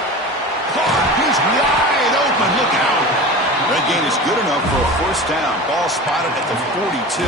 Caught, he's wide open, look out. That gain is good enough for a 1st down. Ball spotted at the 42.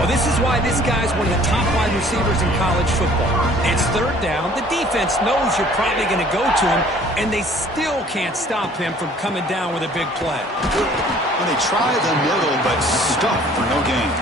Well, this is why this guy's one of the top wide receivers in college football. It's 3rd down. The defense knows you're probably going to go to him, and they still can't stop him from coming down with a big play. And they try the middle, but stuffed for no gain.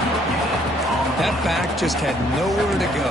That back just had nowhere to go.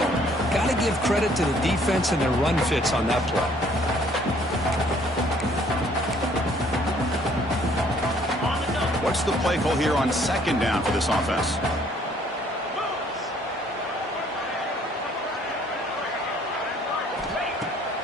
Got to give credit to the defense and their run fits on that play. What's the play call here on 2nd down for this offense?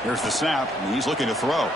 Here's the snap, and he's looking to throw.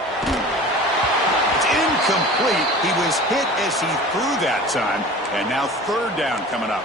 It's incomplete. He was hit as he threw that time, and now 3rd down coming up.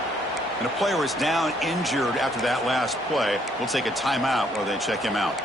And a player is down injured after that last play. We'll take a timeout while they check him out.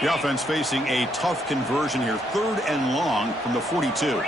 The offense facing a tough conversion here. 3rd and long from the 42.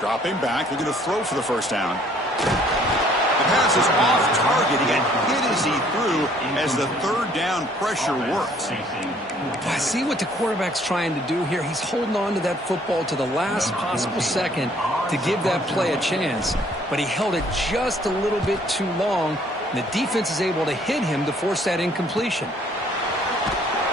Dropping back, looking to throw for the 1st down. The pass is off target. He got hit as he threw as the 3rd down pressure works. I see what the quarterback's trying to do here. He's holding on to that football to the last possible second to give that play a chance, but he held it just a little bit too long, and the defense is able to hit him to force that incompletion.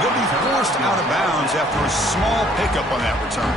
He'll be forced out of bounds after a small pickup on that return.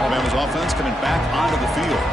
Alabama's offense coming back onto the field.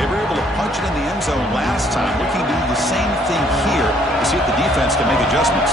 They were able to punch it in the end zone last time, looking to do the same thing here to see if the defense can make adjustments.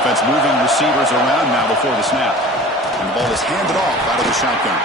Offense moving receivers around now before the snap. And the ball is handed off out of the shotgun.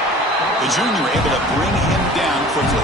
The junior able to bring him down quickly.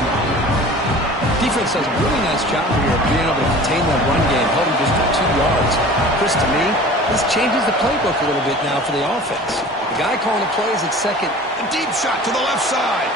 Defense does a really nice job here of being able to contain that run game, held him just for 2 yards. Chris, to me, this changes the playbook a little bit now for the offense. The guy calling the plays at 2nd. A deep shot to the left side.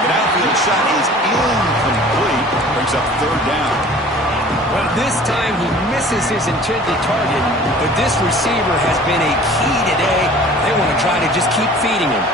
The downfield shot is incomplete. Brings up 3rd down. Well, this time he misses his intended target, but this receiver has been a key today. They want to try to just keep feeding him.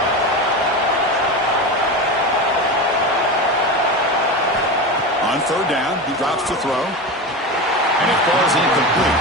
On 3rd down, he drops to throw, and it falls incomplete.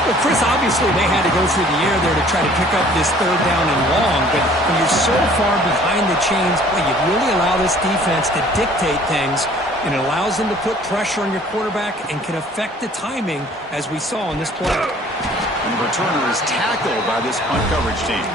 Well, Chris, obviously they had to go through the air there to try to pick up this 3rd down and long, but when you're so far behind the chains, boy, you really allow this defense to dictate things, and it allows them to put pressure on your quarterback and can affect the timing, as we saw in this play. And the returner is tackled by this punt coverage team.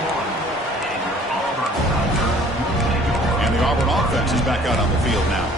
And the Auburn offense is back out on the field now.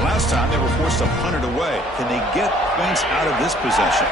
The last time they were forced to punt it away. Can they get points out of this possession?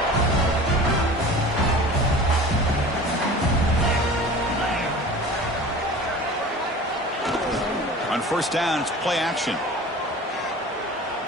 On 1st down, it's play action.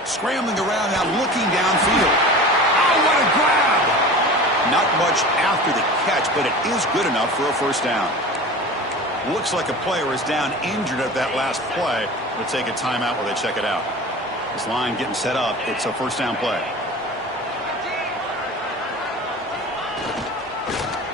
Scrambling around now, looking downfield. Oh, what a grab! Not much after the catch, but it is good enough for a 1st down. Looks like a player is down injured at that last play. We'll take a timeout while they check it out. This line getting set up. It's a 1st down play.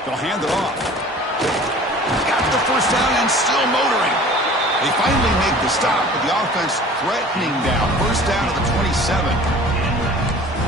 They'll hand it off. a first down and still motoring. They finally make the stop, but the offense threatening down. First down at the 27.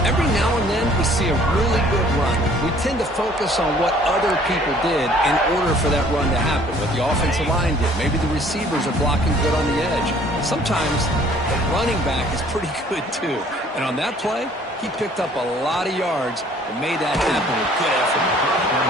Every now and then, we see a really good run. We tend to focus on what other people did in order for that run to happen, what the offensive line did. Maybe the receivers are blocking good on the edge. Sometimes the running back is pretty good, too. And on that play, he picked up a lot of yards and made that happen with good effort.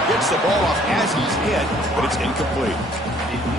Gets the ball off as he's hit, but it's incomplete.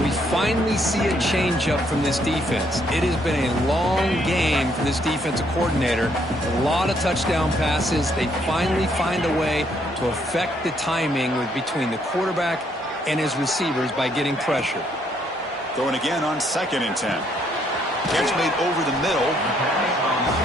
We finally see a change-up from this defense. It has been a long game for this defensive coordinator. A lot of touchdown passes. They finally find a way to affect the timing between the quarterback and his receivers by getting pressure. Throwing again on 2nd and 10. Catch made over the middle.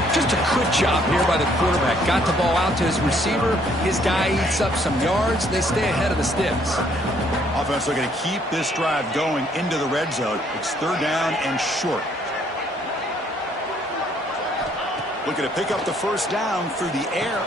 Just a good job here by the quarterback. Got the ball out to his receiver. His guy eats up some yards. They stay ahead of the sticks. Offense looking to keep this drive going into the red zone. It's 3rd down and short. Looking to pick up the first down through the air.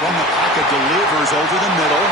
From the pocket, delivers over the middle.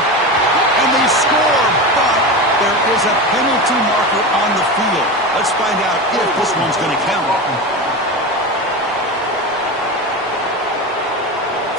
And they score, but there is a penalty marker on the field. Let's find out if this one's going to count.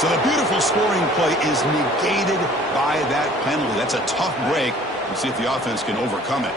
So the beautiful scoring play is negated by that penalty. That's a tough break. We'll see if the offense can overcome it.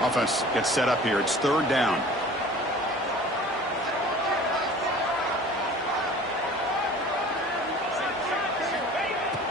Offense gets set up here. It's 3rd down.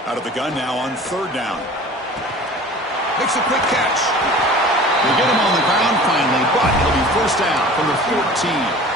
Out of the gun now on 3rd down. Makes a quick catch. They get him on the ground finally, but it'll be first down from the 14.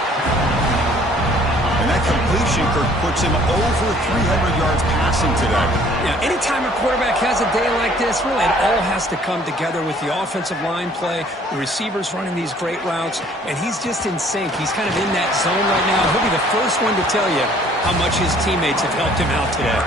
And that completion, Kirk, puts him over 300 yards passing today. Yeah, anytime a quarterback has a day like this, really it all has to come together with the offensive line play, the receivers running these great routes, and he's just in sync. He's kind of in that zone right now. He'll be the first one to tell you how much his teammates have helped him out today.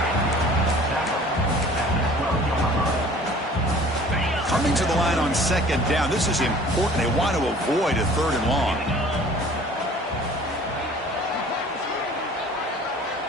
Coming to the line on 2nd down. This is important. They want to avoid a 3rd and long.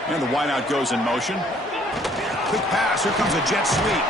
And the wideout goes in motion. Quick pass. Here comes a jet sweep.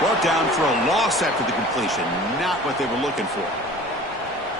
Brought down for a loss after the completion. Not what they were looking for.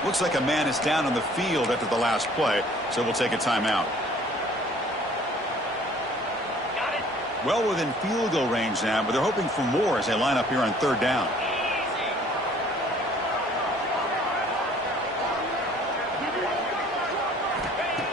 Looks like a man is down on the field after the last play, so we'll take a timeout. Well within field goal range now, but they're hoping for more as they line up here on 3rd down.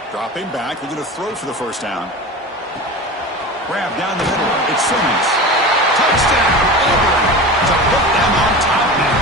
Dropping back, looking to throw for the first down. Grab down the middle. It's Simmons. Touchdown, Auburn, to put them on top now.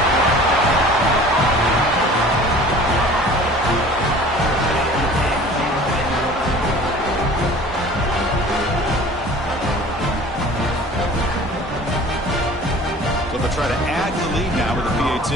So they'll try to add to the lead now with a PAT.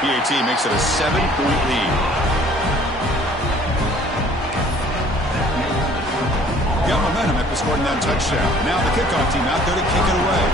PAT makes it a 7-point lead. Got momentum after scoring that touchdown. Now the kickoff team out there to kick it away.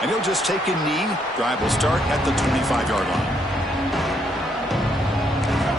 And he'll just take a knee. Drive will start at the 25-yard line.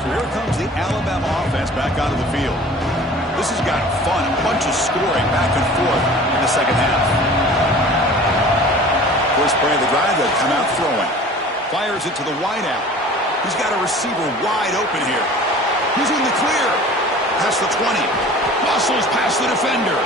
So here comes the Alabama offense back onto the field. This has got fun. A bunch of scoring back and forth in the second half. First play of the drive, they'll come out throwing. Fires it to the wideout. He's got a receiver wide open here. He's in the clear. Past the 20. Muscles past the defender.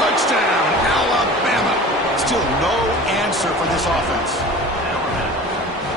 Touchdown, Alabama. Still no answer for this offense.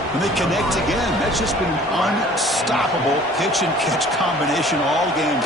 And they connect again. That's just been an unstoppable pitch-and-catch combination all game.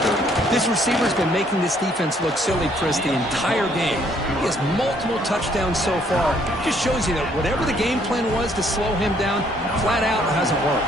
This receiver's been making this defense look silly, Chris, the entire game. He has multiple touchdowns so far. Just shows you that whatever the game plan was to slow him down, flat out hasn't worked.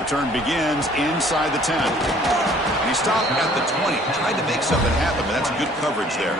Return begins inside the 10. And he stopped at the 20. Tried to make something happen, but that's good coverage there.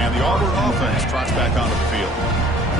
And the Auburn offense trots back onto the field.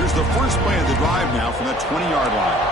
Here's the first play of the drive now from the 20-yard line.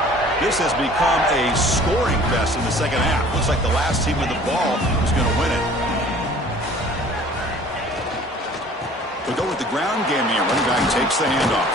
This has become a scoring fest in the second half. Looks like the last team with the ball is going to win it. They'll go with the ground game here. Running back takes the handoff.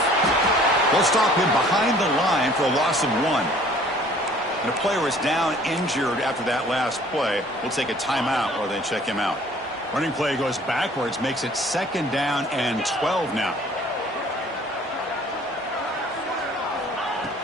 They'll stop him behind the line for a loss of 1. And a player is down injured after that last play. We'll take a timeout or they check him out. Running play goes backwards, makes it 2nd down and 12 now.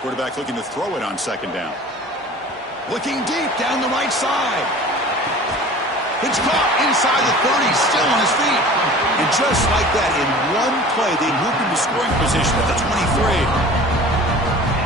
Quarterback looking to throw it on 2nd down. Looking deep down the right side. It's caught inside the 30, still on his feet. And just like that, in one play, they moved into scoring position at the 23.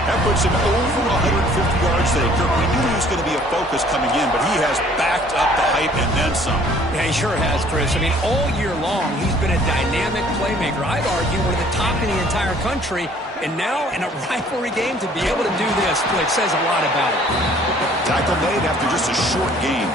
That puts him over 150 yards today. Kirk, we knew he was going to be a focus coming in, but he has backed up the hype and then some. Yeah, he sure has, Chris. I mean, all year long, he's been a dynamic playmaker. I'd argue one of the top in the entire country. And now, in a rivalry game, to be able to do this, it says a lot about it. Tackle made after just a short game.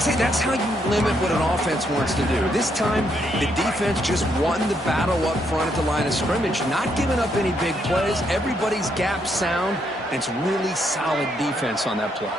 See, that's how you limit what an offense wants to do. This time, the defense just won the battle up front at the line of scrimmage, not giving up any big plays. Everybody's gap sound, and it's really solid defense on that play.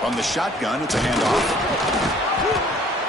From the shotgun, it's a handoff.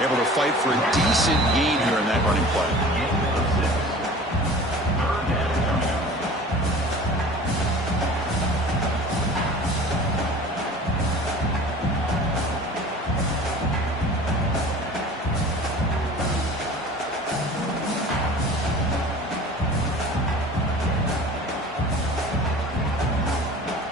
Able to fight for a decent gain here in that running play.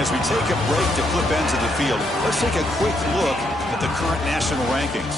As we take a break to flip ends of the field, let's take a quick look at the current national rankings.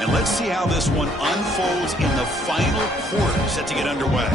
And let's see how this one unfolds in the final quarter set to get underway.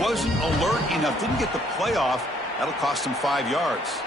Wasn't alert enough, didn't get the playoff. That'll cost him 5 yards.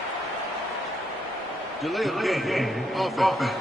Delay of game. Offense.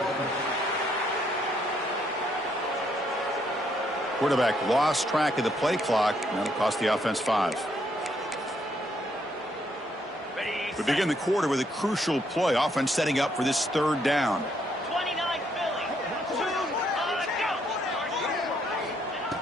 Quarterback lost track of the play clock, and that'll cost the offense 5. We begin the quarter with a crucial play. Offense setting up for this 3rd down. 29 Philly. 2 go.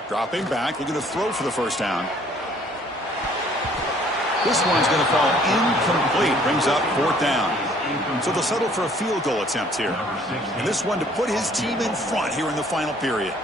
Dropping back, looking to throw for the 1st down. This one's going to fall incomplete. Brings up 4th down. So they'll settle for a field goal attempt here. And this one to put his team in front here in the final period.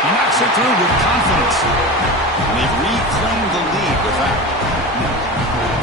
He knocks it through with confidence. And they've reclaimed the lead with that.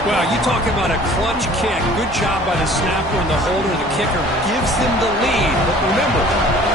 Well, you talk about a clutch kick. Good job by the snapper and the holder. The kicker gives them the lead. But remember,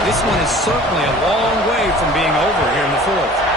this one is certainly a long way from being over here in the 4th.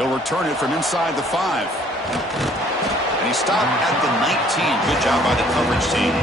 He'll return it from inside the 5. And he stopped at the 19. Good job by the coverage team.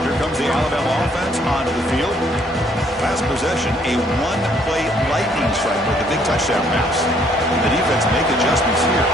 Here comes the Alabama offense onto the field. Last possession, a one-play lightning strike with the big touchdown pass. And the defense make adjustments here.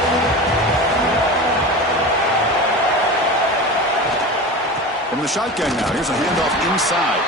From the shotgun now, here's a handoff inside.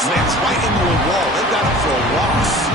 Slams right into a wall. They've got him for a loss.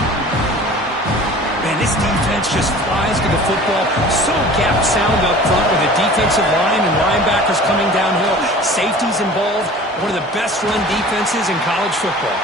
Man, this defense just flies to the football. So gap sound up front with the defensive line and linebackers coming downhill. Safeties involved. One of the best run defenses in college football.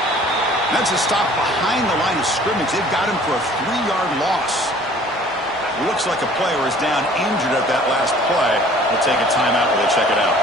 That's a stop behind the line of scrimmage. They've got him for a 3-yard loss. Looks like a player is down injured at that last play. We'll take a timeout while they check it out.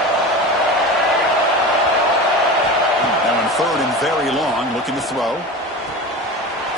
Now in 3rd and very long, looking to throw.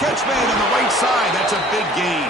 Catch made on the right side. That's a big gain.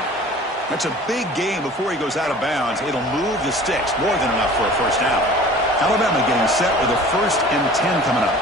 That's a big gain before he goes out of bounds. It'll move the sticks. More than enough for a 1st down. Alabama getting set with a 1st and 10 coming up.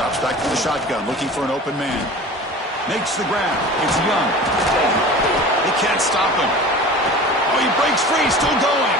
Drops back to the shotgun, looking for an open man. Makes the grab. It's Young. They can't stop him. Oh, he breaks free, still going.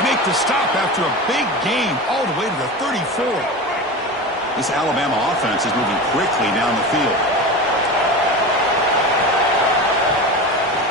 They make the stop after a big gain all the way to the 34. This Alabama offense is moving quickly down the field.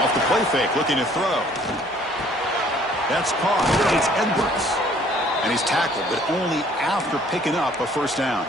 Off the play fake, looking to throw. That's caught. It's Edwards. And he's tackled, but only after picking up a 1st down.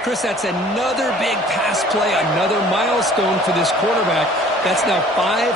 Chris, that's another big pass play, another milestone for this quarterback. That's now 500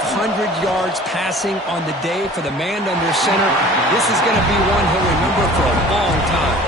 yards passing on the day for the man under center. This is going to be one he'll remember for a long time.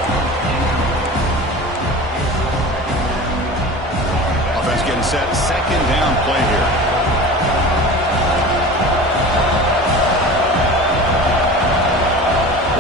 Offense getting set. 2nd down play here.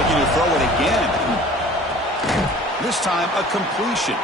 Looking to throw it again. This time a completion.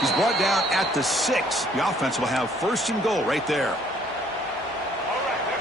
He's brought down at the 6. The offense will have 1st and goal right there.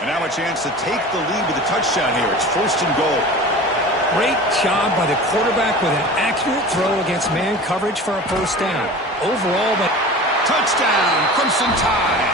And now a chance to take the lead with a touchdown here. It's 1st and goal. Great job by the quarterback with an accurate throw against man coverage for a 1st down. Overall, but touchdown, Crimson Tide.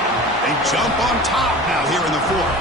They jump on top now here in the 4th.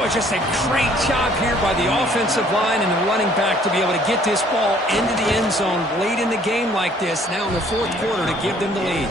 boy, just a great job here by the offensive line and the running back to be able to get this ball into the end zone late in the game like this, now in the 4th quarter, to give them the lead.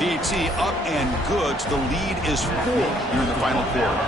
PAT up and good. The lead is 4 here in the final quarter.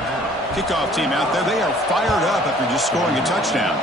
Kickoff team out there. They are fired up after just scoring a touchdown.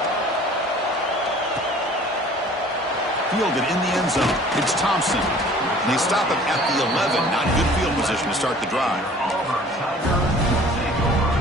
Fielded in the end zone. It's Thompson. And they stop him at the 11. Not good field position to start the drive.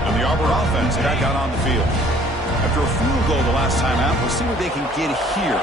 And the Auburn offense back out on the field. After a field goal the last time out, we'll see what they can get here.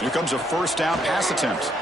Here comes a 1st down pass attempt.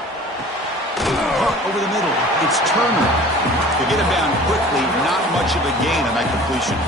Over the middle. It's Turner. They get him down quickly. Not much of a gain on that completion.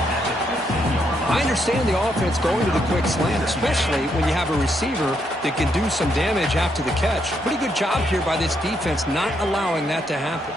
I understand the offense going to the quick slant, especially when you have a receiver that can do some damage after the catch. Pretty good job here by this defense not allowing that to happen.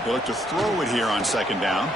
They look to throw it here on 2nd down.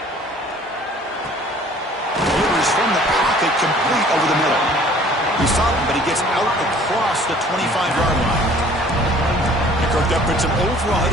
Delivers from the pocket, complete over the middle. He saw him, but he gets out across the 25-yard line. And Kirk, that puts him over 150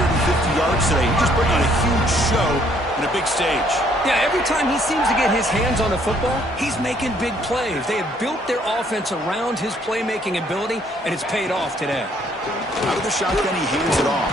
yards today. He just put on a huge show in a big stage. Yeah, every time he seems to get his hands on the football, he's making big plays. They have built their offense around his playmaking ability, and it's paid off today. Out of the shotgun, he hands it off.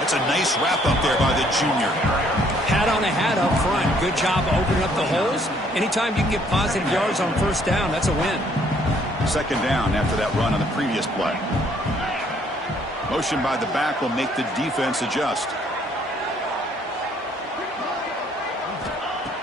That's a nice wrap up there by the junior. Hat on a hat up front. Good job opening up the holes. Anytime you can get positive yards on 1st down, that's a win. 2nd down after that run on the previous play. Motion by the back will make the defense adjust.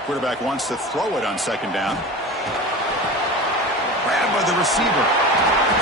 Quarterback wants to throw it on 2nd down. Grabbed by the receiver.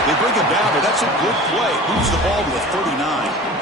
They bring him down, but that's a good play. Moves the ball to the 39.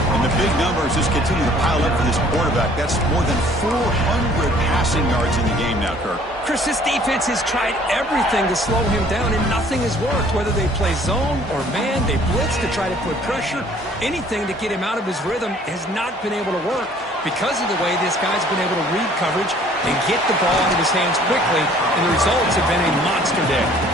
And the big numbers just continue to pile up for this quarterback. That's more than 400 passing yards in the game now, Kirk. Chris, this defense has tried everything to slow him down, and nothing has worked. Whether they play zone or man, they blitz to try to put pressure. Anything to get him out of his rhythm has not been able to work because of the way this guy's been able to read coverage and get the ball out of his hands quickly, and the results have been a monster day.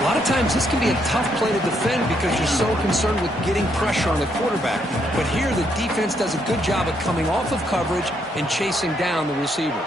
A lot of times this can be a tough play to defend because you're so concerned with getting pressure on the quarterback. But here the defense does a good job of coming off of coverage and chasing down the receiver.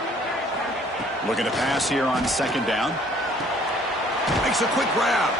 Looking to pass here on 2nd down. Makes a quick grab.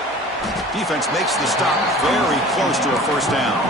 Defense makes the stop very close to a 1st down.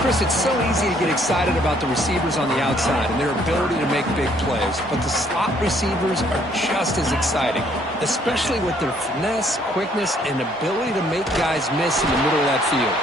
Chris, it's so easy to get excited about the receivers on the outside and their ability to make big plays, but the slot receivers are just as exciting, especially with their finesse, quickness, and ability to make guys miss in the middle of that field.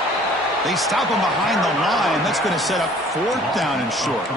They stop him behind the line. That's going to set up 4th down and short.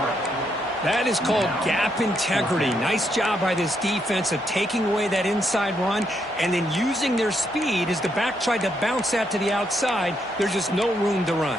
That is called gap integrity. Nice job by this defense of taking away that inside run and then using their speed as the back tried to bounce that to the outside. There's just no room to run.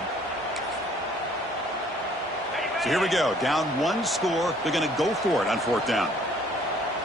So here we go. Down 1 score. They're going to go for it on 4th down.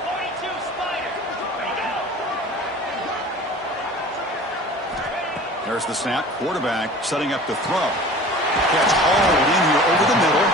42, Spider. There's the snap. Quarterback setting up the throw. Catch hauled in here over the middle.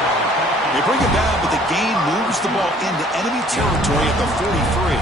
They bring it down, but the gain moves the ball into enemy territory at the 43.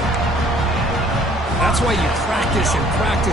That's why you practice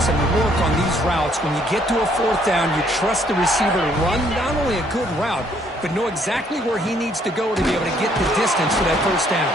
and work on these routes. When you get to a fourth down, you trust the receiver to run not only a good route, but know exactly where he needs to go to be able to get the distance for that first down.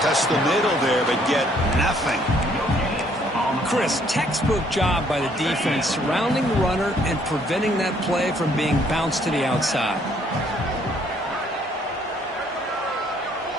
Touch the middle there, but get nothing. Chris, textbook job by the defense, surrounding the runner and preventing that play from being bounced to the outside.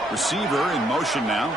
Receiver in motion now.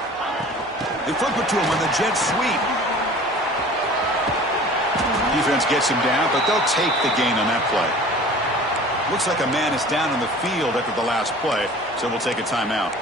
They flip it to him on the jet sweep. Defense gets him down, but they'll take the gain on that play. Looks like a man is down on the field after the last play, so we'll take a timeout.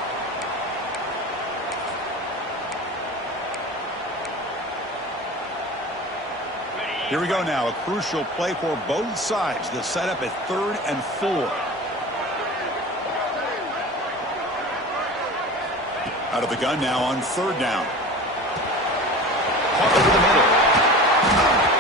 Here we go now, a crucial play for both sides. The setup at 3rd and 4. Out of the gun now on 3rd down. Pop over the middle.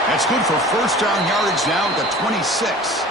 That's good for first down yardage now at the 26.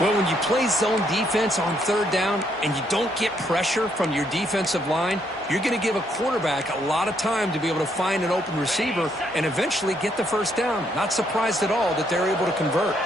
Well, when you play zone defense on 3rd down and you don't get pressure from your defensive line, you're going to give a quarterback a lot of time to be able to find an open receiver and eventually get the first down. Not surprised at all that they're able to convert.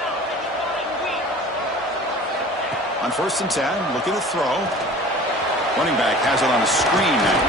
On 1st and 10, looking to throw. Running back has it on a screen now.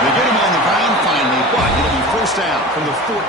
They get him on the ground finally, but it'll be first down from the 14.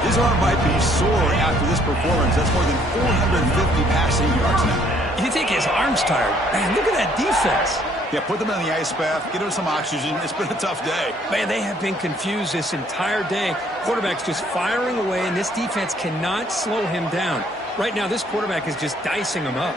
His arm might be sore after this performance. That's more than 450 passing yards now. You think his arm's tired? Man, look at that defense. Yeah, put them in the ice bath, get him some oxygen. It's been a tough day. Man, they have been confused this entire day. Quarterback's just firing away, and this defense cannot slow him down. Right now, this quarterback is just dicing him up.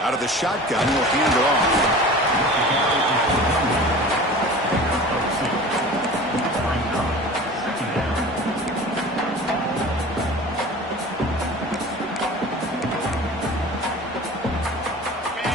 Out of the shotgun, he'll hand it off.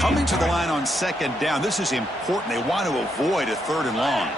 Coming to the line on 2nd down. This is important. They want to avoid a 3rd and long.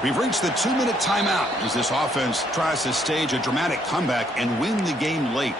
We've reached the 2-minute timeout as this offense tries to stage a dramatic comeback and win the game late.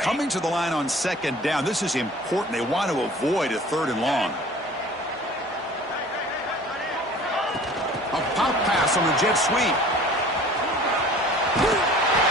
Coming to the line on 2nd down. This is important. They want to avoid a 3rd and long. A pop pass on the jet sweep.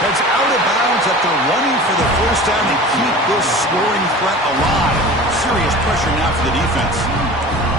That's out of bounds after running for the first down to keep this scoring threat alive. Serious pressure now for the defense.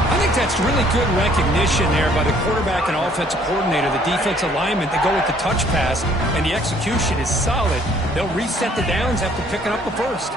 I think that's really good recognition there by the quarterback and offensive coordinator, the defensive lineman, to go with the touch pass, and the execution is solid. They'll reset the downs after picking up the first.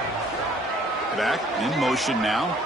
Back in motion now.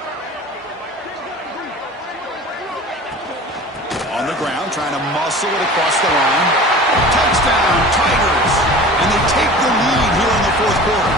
On the ground, trying to muscle it across the line. Touchdown, Tigers! And they take the lead here in the 4th quarter.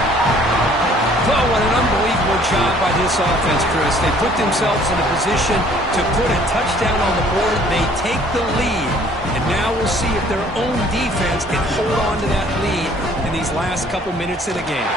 Oh, what an unbelievable job by this offense, Chris. They put themselves in a position to put a touchdown on the board. They take the lead. And now we'll see if their own defense can hold on to that lead in these last couple minutes of the game.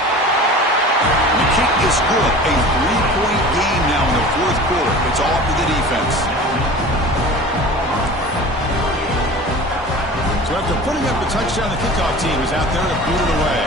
The kick is good. A 3-point game now in the 4th quarter. It's all up to the defense. So after putting up a touchdown, the kickoff team is out there to boot it away.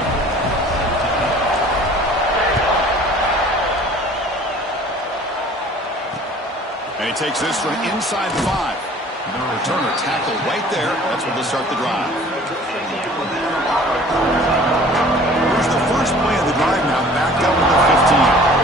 And he takes this from inside the 5. Returner tackled right there. That's where they'll start the drive. Here's the first play of the drive now, back up to the 15.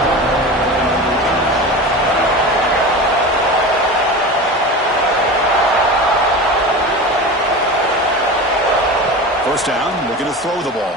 First down, looking to throw the ball.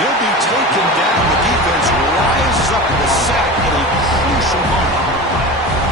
He'll be taken down. The defense rises up with a sack at a crucial moment.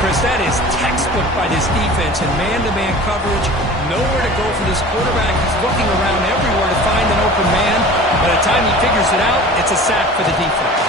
Chris, that is textbook by this defense in man-to-man coverage. Nowhere to go for this quarterback. He's looking around everywhere to find an open man. By the time he figures it out, it's a sack for the defense.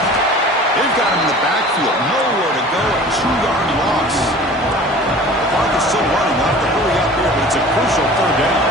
They've got him in the backfield. Nowhere to go. A 2-yard loss. The clock is still running. They'll have to hurry up here, but it's a crucial 3rd down.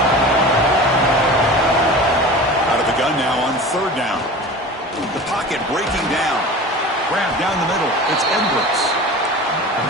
pocket breaking down. Grab down the middle. It's Edwards.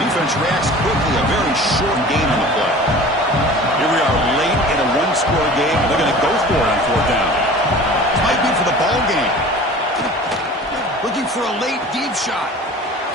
Defense reacts quickly. A very short gain on the play. Here we are late in a one-score game. They're going to go for it on fourth down. Might be for the ball game. Looking for a late deep shot.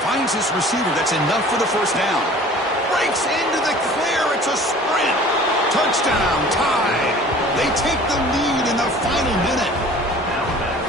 Finds his receiver. That's enough for the first down. Breaks into the clear. It's a sprint. Touchdown. Tied. They take the lead in the final minute.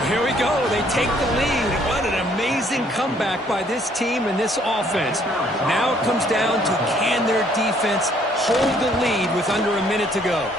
Here we go. They take the lead. What an amazing comeback by this team and this offense. Now it comes down to can their defense hold the lead with under a minute to go.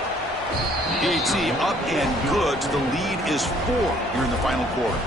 PAT up and good. The lead is 4 here in the final quarter.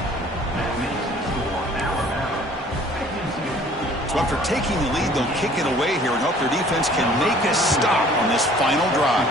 So after taking the lead, they'll kick it away here and hope their defense can make a stop on this final drive.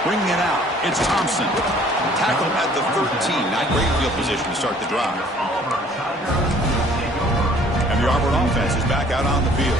Bringing it out, it's Thompson. Tackled at the 13. Not great field position to start the drive. And the Auburn offense is back out on the field.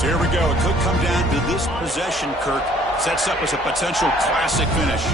So here we go. It could come down to this possession, Kirk. Sets up as a potential classic finish.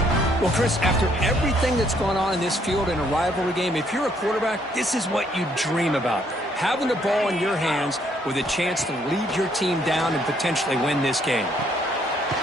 Well, Chris, after everything that's gone on in this field in a rivalry game, if you're a quarterback, this is what you dream about. Having the ball in your hands with a chance to lead your team down and potentially win this game.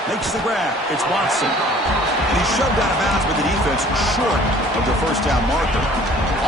Makes the grab. It's Watson. And he's shoved out of bounds with the defense short of the first down marker.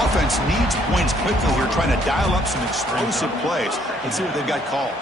Offense needs points quickly here, trying to dial up some explosive plays. Let's see what they've got called.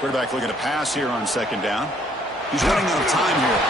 Quarterback looking to pass here on second down. He's running out of time here.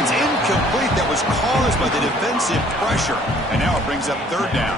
It's incomplete. That was caused by the defensive pressure. And now it brings up third down.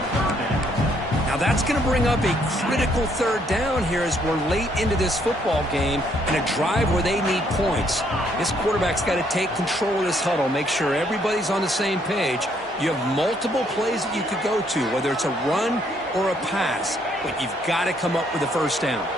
Now that's going to bring up a critical third down here as we're late into this football game and a drive where they need points. This quarterback's got to take control of this huddle, make sure everybody's on the same page. You have multiple plays that you could go to, whether it's a run or a pass, but you've got to come up with a first down.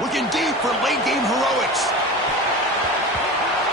Looking deep for late game heroics.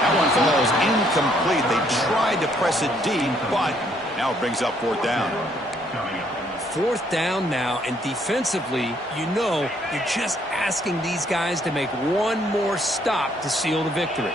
That one falls incomplete. They tried to press it deep, but now it brings up fourth down. Fourth down now, and defensively, you know, you're just asking these guys to make one more stop to seal the victory.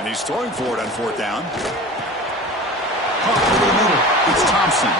And he's throwing for it on fourth down. Pump over the middle. It's Thompson.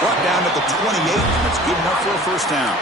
Brought down at the 28, and it's good enough for a first down.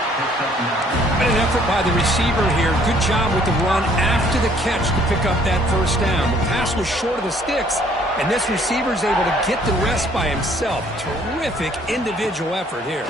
But an effort by the receiver here. Good job with the run after the catch to pick up that first down. The pass was short of the sticks, and this receiver is able to get the rest by himself. Terrific individual effort here.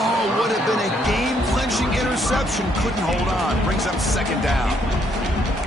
Oh, would have been a game-clinching interception. Couldn't hold on. Brings up second down.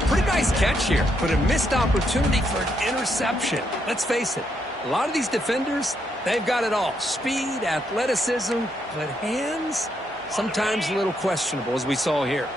Pretty nice catch here, but a missed opportunity for an interception. Let's face it, a lot of these defenders, they've got it all. Speed, athleticism, but hands, sometimes a little questionable, as we saw here.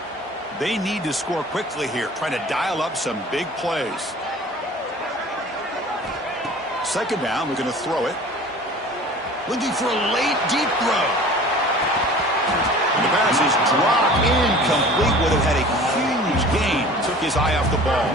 They need to score quickly here, trying to dial up some big plays. Second down, we're going to throw it. Looking for a late deep throw. And the pass is dropped incomplete. Would have had a huge gain. Took his eye off the ball.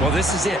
Well, this is it.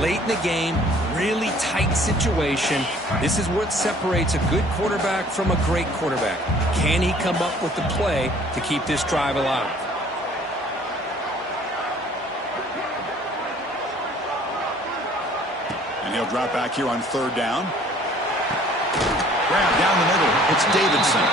Late in the game, really tight situation. This is what separates a good quarterback from a great quarterback. Can he come up with the play to keep this drive alive? And he'll drop back here on third down. Grab down the middle. It's Davidson.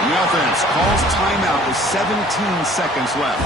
The offense calls timeout with 17 seconds left.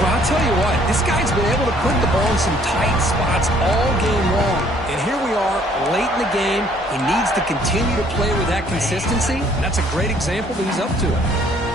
Well, I'll tell you what, this guy's been able to put the ball in some tight spots all game long. And here we are, late in the game. He needs to continue to play with that consistency. That's a great example that he's up to it.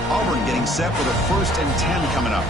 Auburn getting set for the 1st and 10 coming up.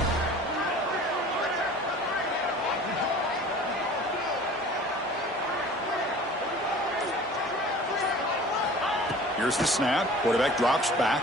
Here's the snap. Quarterback drops back.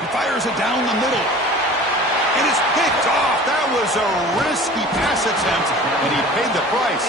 He fires it down the middle. And it's picked off. That was a risky pass attempt, and he paid the price.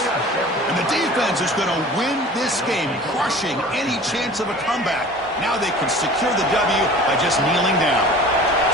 And the defense is going to win this game, crushing any chance of a comeback. Now they can secure the W by just kneeling down.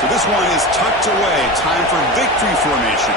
So this one is tucked away. Time for victory formation.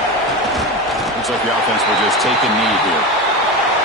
Looks like the offense will just take a knee here.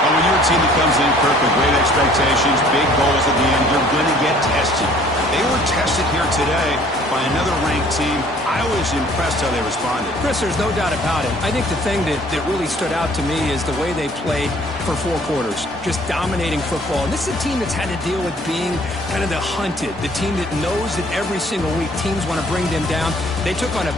Well, when you're a team that comes in, Kirk, with great expectations, big goals at the end, you're going to get tested. They were tested here today by another ranked team. I was impressed how they responded. Chris, there's no doubt about it. I think the thing that really stood out to me is the way they played for 4 quarters, just dominating football. And this is a team that's had to deal with being kind of the hunted, the team that knows that every single week teams want to bring them down. They took on a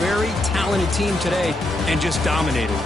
very talented team today and just dominated.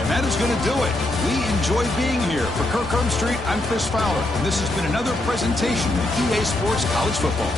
And that is going to do it. We enjoy being here. For Kirk Herbstreit, I'm Chris Fowler, and this has been another presentation of EA Sports College Football.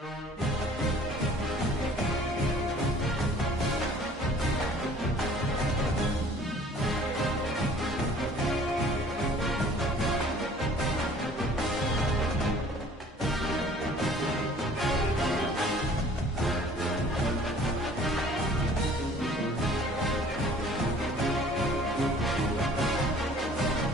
it.